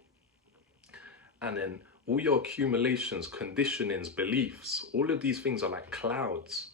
and then all your accumulations, conditionings, beliefs, all of these things are like clouds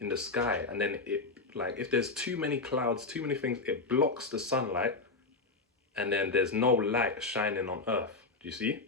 in the sky, and then it, like, if there's too many clouds, too many things, it blocks the sunlight, and then there's no light shining on Earth. Do you see?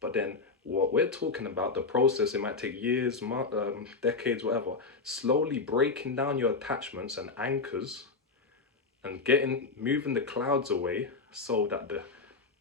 But then what we're talking about, the process, it might take years, decades, whatever, slowly breaking down your attachments and anchors and moving the clouds away so that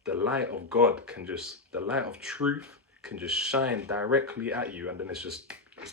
the light of God can just, the light of truth can just shine directly at you, and then it's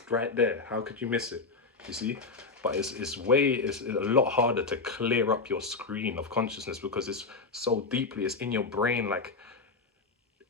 right there. How could you miss it? You see? But it's a lot harder to clear up your screen of consciousness because it's so deeply, it's in your brain. Like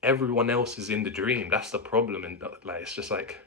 everyone else is in the dream. That's the problem. And like, it's just like,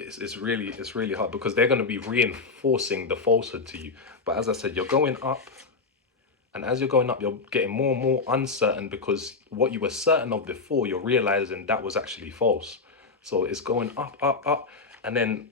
it's really hard because they're going to be reinforcing the falsehood to you. But as I said, you're going up, and as you're going up, you're getting more and more uncertain because what you were certain of before, you're realizing that was actually false. So it's going up, up, up, and then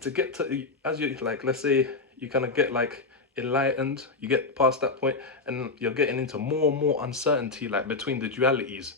to get to, as you, like, let's say you kind of get like enlightened, you get past that point, and you're getting into more and more uncertainty, like between the dualities,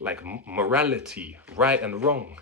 like morality, right and wrong,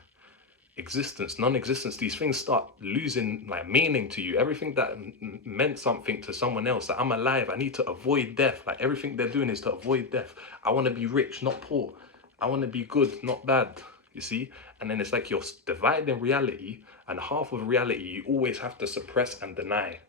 existence, non-existence. These things start losing like meaning to you. Everything that meant something to someone else, like I'm alive, I need to avoid death, like everything they're doing is to avoid death. I want to be rich, not poor. I want to be good, not bad. You see? And then it's like you're dividing reality, and half of reality you always have to suppress and deny.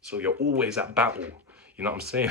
So you're always at battle. You know what I'm saying?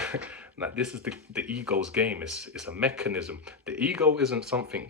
Like this is the ego's game. It's a mechanism. The ego isn't something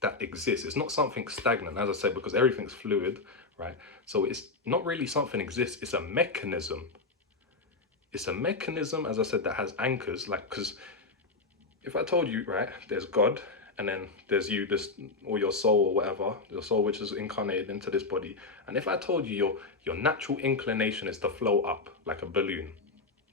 that exists. It's not something stagnant, as I said, because everything's fluid, right? So it's not really something exists. It's a mechanism. It's a mechanism, as I said, that has anchors. Like, because if I told you, right, there's God, and then there's you, this, or your soul, or whatever, your soul which is incarnated into this body. And if I told you your natural inclination is to float up like a balloon,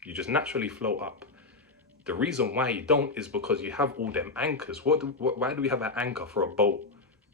you just naturally float up. The reason why you don't is because you have all them anchors. Why do we have an anchor for a boat?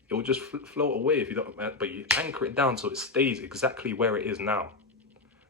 It will just float away if you don't, but you anchor it down so it stays exactly where it is now.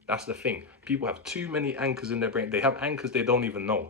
That's the thing. People have too many anchors in their brain. They have anchors they don't even know.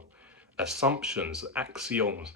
Assumptions, axioms.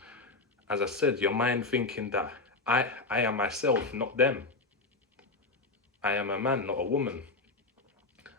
As I said, your mind thinking that I am myself, not them. I am a man, not a woman.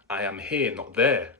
I am here, not there.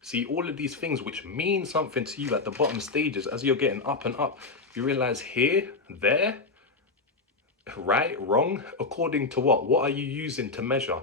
See, all of these things which mean something to you at the bottom stages, as you're getting up and up, you realize here, there, right, wrong, according to what? What are you using to measure?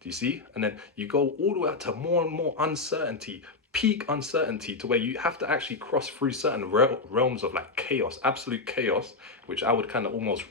Do you see? And then you go all the way up to more and more uncertainty, peak uncertainty, to where you have to actually cross through certain realms of like chaos, absolute chaos, which I would kind of almost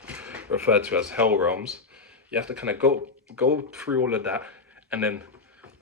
refer to as hell realms. You have to kind of go through all of that, and then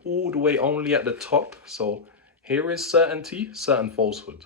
all the way only at the top. So here is certainty, certain falsehood.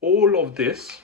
All of this,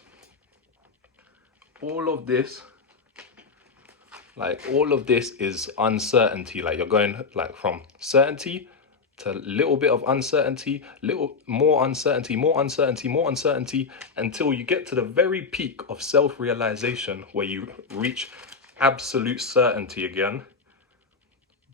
like all of this is uncertainty. Like you're going like from certainty to a little bit of uncertainty, little more uncertainty, more uncertainty, more uncertainty, until you get to the very peak of self-realization where you reach absolute certainty again,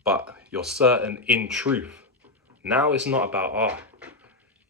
but you're certain in truth. Now it's not about,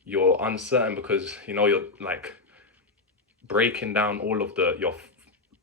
you're uncertain because, you know, you're like breaking down all of your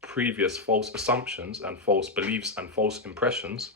previous false assumptions and false beliefs and false impressions.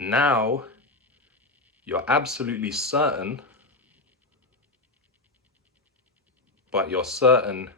Now You're absolutely certain, but you're certain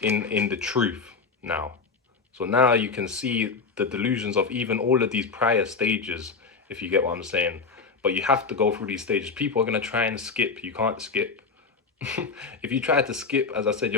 in the truth now. So now you can see the delusions of even all of these prior stages, if you get what I'm saying. But you have to go through these stages. People are going to try and skip. You can't skip. If you try to skip, as I said,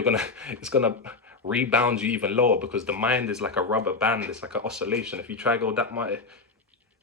it's gonna rebound you even lower, because the mind is like a rubber band. It's like an oscillation. If you try to go that much,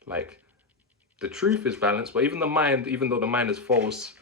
like, the truth is balanced, but even the mind, even though the mind is false,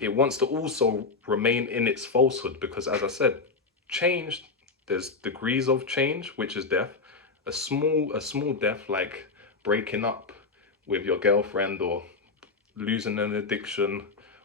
it wants to also remain in its falsehood, because as I said, change, there's degrees of change, which is death. A small death, like breaking up with your girlfriend, or losing an addiction,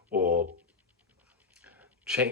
or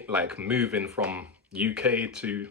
like moving from UK to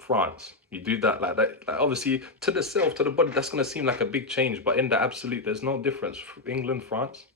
France. You do that like that, like obviously to the self, to the body, that's going to seem like a big change, but in the absolute, there's no difference. England, France,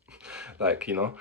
like, you know,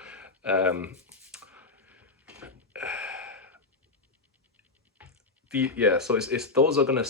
yeah, so it's those are gonna,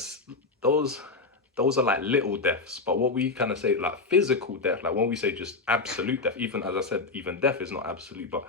those are like little deaths. But what we kind of say, like physical death, like when we say just absolute death, even as I said, even death is not absolute, but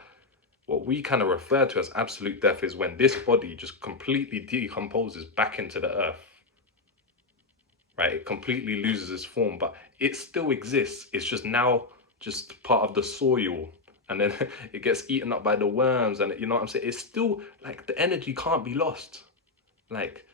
what we kind of refer to as absolute death is when this body just completely decomposes back into the earth, right? It completely loses its form, but it still exists. It's just now just part of the soil, and then it gets eaten up by the worms, and you know what I'm saying? It's still like the energy can't be lost. Like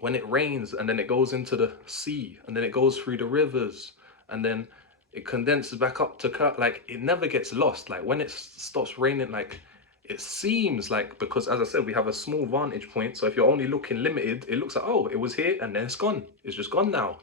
when it rains and then it goes into the sea and then it goes through the rivers and then it condenses back up to cut, like it never gets lost. Like when it stops raining, like it seems like, because as I said, we have a small vantage point, so if you're only looking limited, it looks like, oh, it was here and then it's gone. It's just gone now.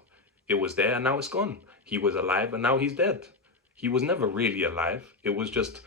It was there and now it's gone. He was alive and now he's dead. He was never really alive. It was just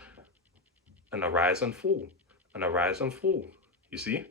an arise and fall, an arise and fall, you see?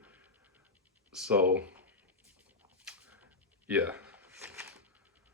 So yeah,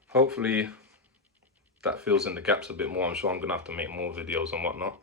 hopefully that fills in the gaps a bit more. I'm sure I'm gonna have to make more videos and whatnot,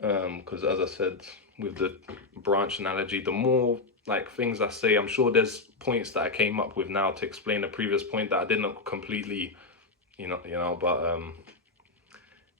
because as I said, with the branch analogy, the more like things I say, I'm sure there's points that I came up with now to explain the previous point that I didn't completely, but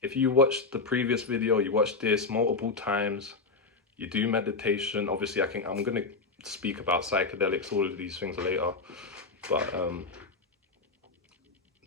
if you watch the previous video, you watch this multiple times, you do meditation, obviously I'm gonna speak about psychedelics, all of these things later, but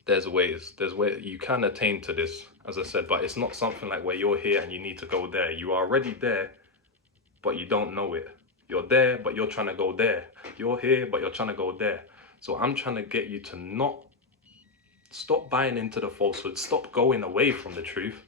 there's ways you can attain to this, as I said, but it's not something like where you're here and you need to go there. You are already there, but you don't know it. You're there, but you're trying to go there. You're here, but you're trying to go there. So I'm trying to get you to not stop buying into the falsehood, stop going away from the truth,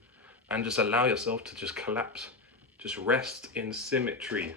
and just allow yourself to just collapse. Just rest in symmetry.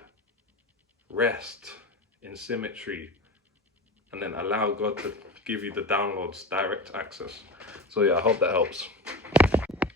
Rest in symmetry. And then allow God to give you the downloads, direct access. So yeah, I hope that helps.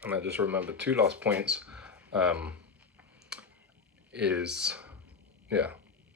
And I just remember two last points, is, yeah,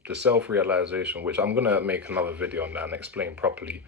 the self-realization, which I'm gonna make another video on that and explain properly.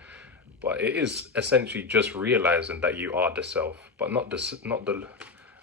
But it is essentially just realizing that you are the self, but not the,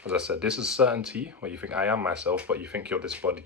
as I said, this is certainty, where you think I am myself, but you think you're this body.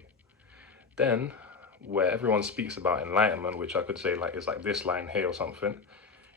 Then, where everyone speaks about enlightenment, which I could say like is like this line here or something,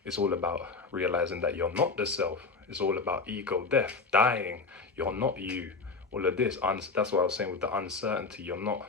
it's all about realizing that you're not the self. It's all about ego death, dying. You're not you. All of this, that's what I was saying with the uncertainty. You're not,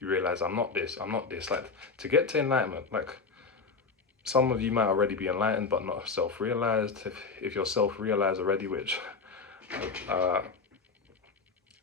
you realize I'm not this, I'm not this. Like to get to enlightenment, like some of you might already be enlightened but not self-realized. If you're self-realized already, which I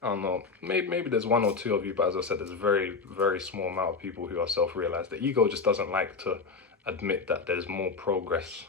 don't know, maybe there's one or two of you, but as I said, there's a very, very small amount of people who are self-realized. The ego just doesn't like to admit that there's more progress.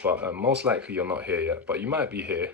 But most likely you're not here yet, but you might be here.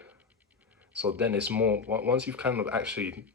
So then it's more, once you've kind of actually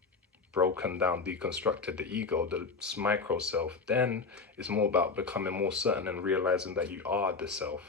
broken down, deconstructed the ego, the micro self, then it's more about becoming more certain and realizing that you are the self.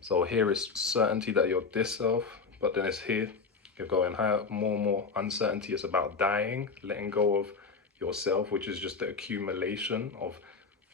So here is certainty that you're this self, but then it's here, you're going higher, more and more uncertainty. It's about dying, letting go of yourself, which is just the accumulation of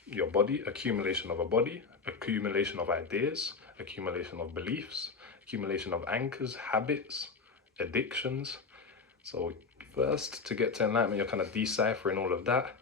your body, accumulation of a body, accumulation of ideas, accumulation of beliefs, accumulation of anchors, habits, addictions. So first, to get to enlightenment, you're kind of deciphering all of that.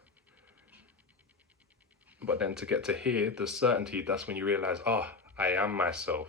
But then to get to here, the certainty, that's when you realize, I am myself.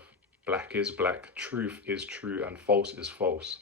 black is black, truth is true, and false is false.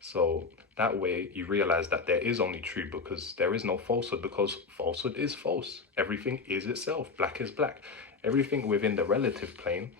So that way you realize that there is only true because there is no falsehood, because falsehood is false. Everything is itself. Black is black. Everything within the relative plane,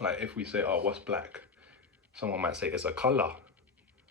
like if we say, oh, what's black? Someone might say it's a color,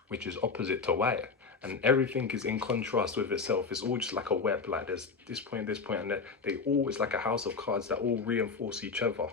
which is opposite to white. And everything is in contrast with itself. It's all just like a web. Like there's this point, and they all, it's like a house of cards that all reinforce each other.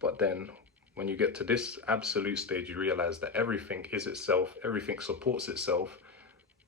But then when you get to this absolute stage, you realize that everything is itself, everything supports itself.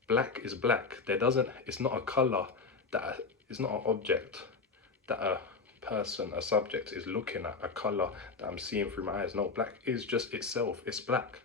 Black is black. It's not a color, it's not an object that a person, a subject is looking at, a color that I'm seeing through my eyes. No, black is just itself. It's black.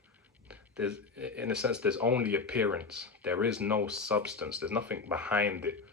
There's, in a sense, there's only appearance. There is no substance. There's nothing behind it.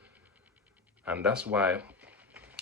And that's why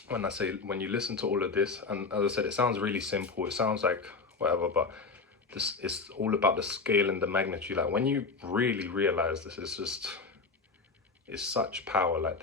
when you listen to all of this, and as I said, it sounds really simple. It sounds like whatever, but this is all about the scale and the magnitude. Like when you really realize this, it's such power. Like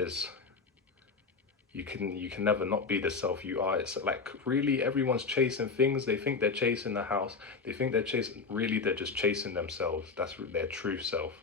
you can never not be the self you are. It's like really everyone's chasing things. They think they're chasing the house. They think they're just chasing themselves. That's their true self.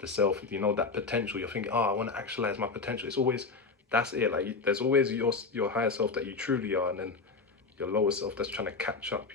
The self, that potential. You're thinking, oh, I want to actualize my potential. It's always, that's it. Like there's always your higher self that you truly are, and then your lower self that's trying to catch up,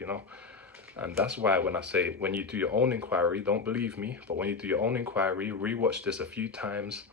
And that's why when I say, when you do your own inquiry, don't believe me, but when you do your own inquiry, rewatch this a few times,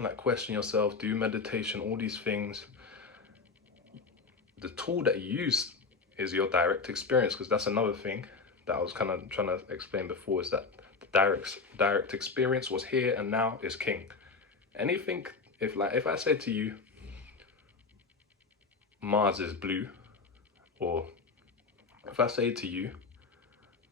like question yourself, do meditation, all these things. The tool that you use is your direct experience, because that's another thing that I was kind of trying to explain before, is that the direct experience was here and now is king. Anything, if I say to you, Mars is blue, or if I say to you,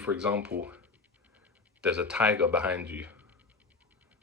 for example, there's a tiger behind you.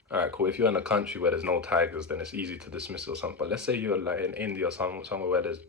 All right, cool. If you're in a country where there's no tigers, then it's easy to dismiss it or something. But let's say you're like in India or somewhere where there's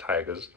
tigers,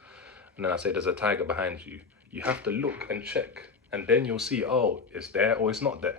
and then I say there's a tiger behind you. You have to look and check, and then you'll see, oh, it's there or it's not there.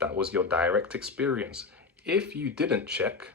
That was your direct experience. If you didn't check,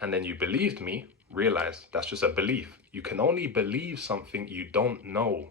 and then you believed me, realize that's just a belief. You can only believe something you don't know.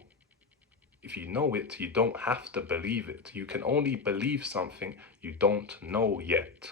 If you know it, you don't have to believe it. You can only believe something you don't know yet.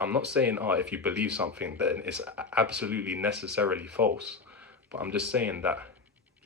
I'm not saying, if you believe something, then it's absolutely necessarily false. But I'm just saying that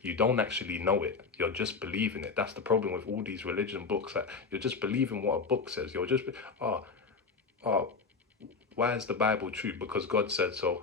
you don't actually know it. You're just believing it. That's the problem with all these religion books. That you're just believing what a book says. You're just, why is the Bible true? Because God said so.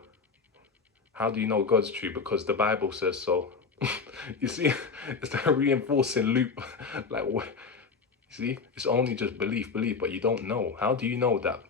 How do you know God's true? Because the Bible says so. You see, it's that reinforcing loop. Like, what? You see, it's only just belief, but you don't know. How do you know that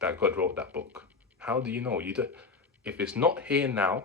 God wrote that book? How do you know? If it's not here now,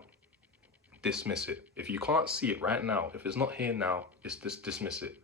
dismiss it. If you can't see it right now, if it's not here now, dismiss it.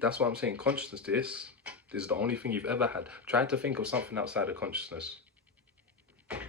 That's what I'm saying. Consciousness, this is the only thing you've ever had. Try to think of something outside of consciousness.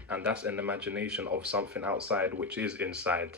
And that's an imagination of something outside, which is inside.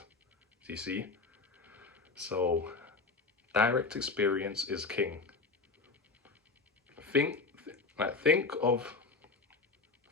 Do you see? So, direct experience is king. Think of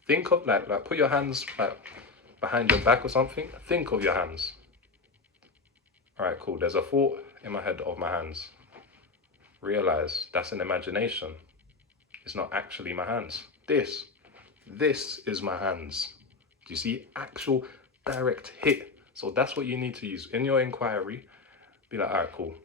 like put your hands behind your back or something. Think of your hands. All right, cool. There's a thought in my head of my hands. Realize that's an imagination. It's not actually my hands. This is my hands. Do you see? Actual direct hit. So that's what you need to use in your inquiry. Be like, all right, cool.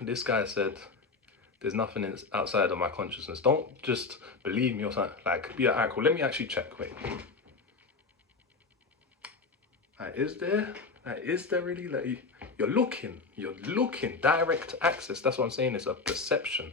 This guy said there's nothing outside of my consciousness. Don't just believe me or something. Like, be like, all right, cool. Let me actually check. Wait. Is there really? Like, you're looking. Direct access. That's what I'm saying. It's a perception.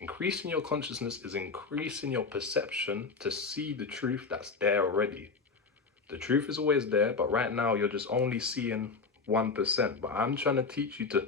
Increasing your consciousness is increasing your perception to see the truth that's there already. The truth is always there, but right now you're just only seeing 1%. But I'm trying to teach you to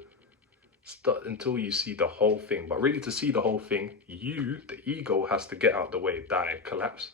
start until you see the whole thing. But really, to see the whole thing, the ego has to get out the way, die, collapse.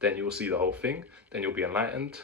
Then you'll see the whole thing. Then you'll be enlightened.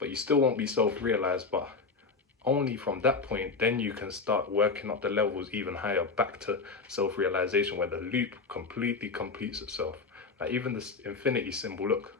But you still won't be self-realized. But only from that point, then you can start working up the levels even higher, back to self-realization, where the loop completely completes itself. Like even this infinity symbol, look.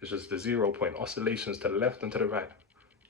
It's just the 0 point, oscillations to the left and to the right.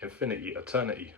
Infinity, eternity.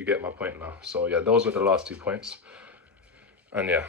You get my point now. So yeah, those were the last 2 points. And yeah,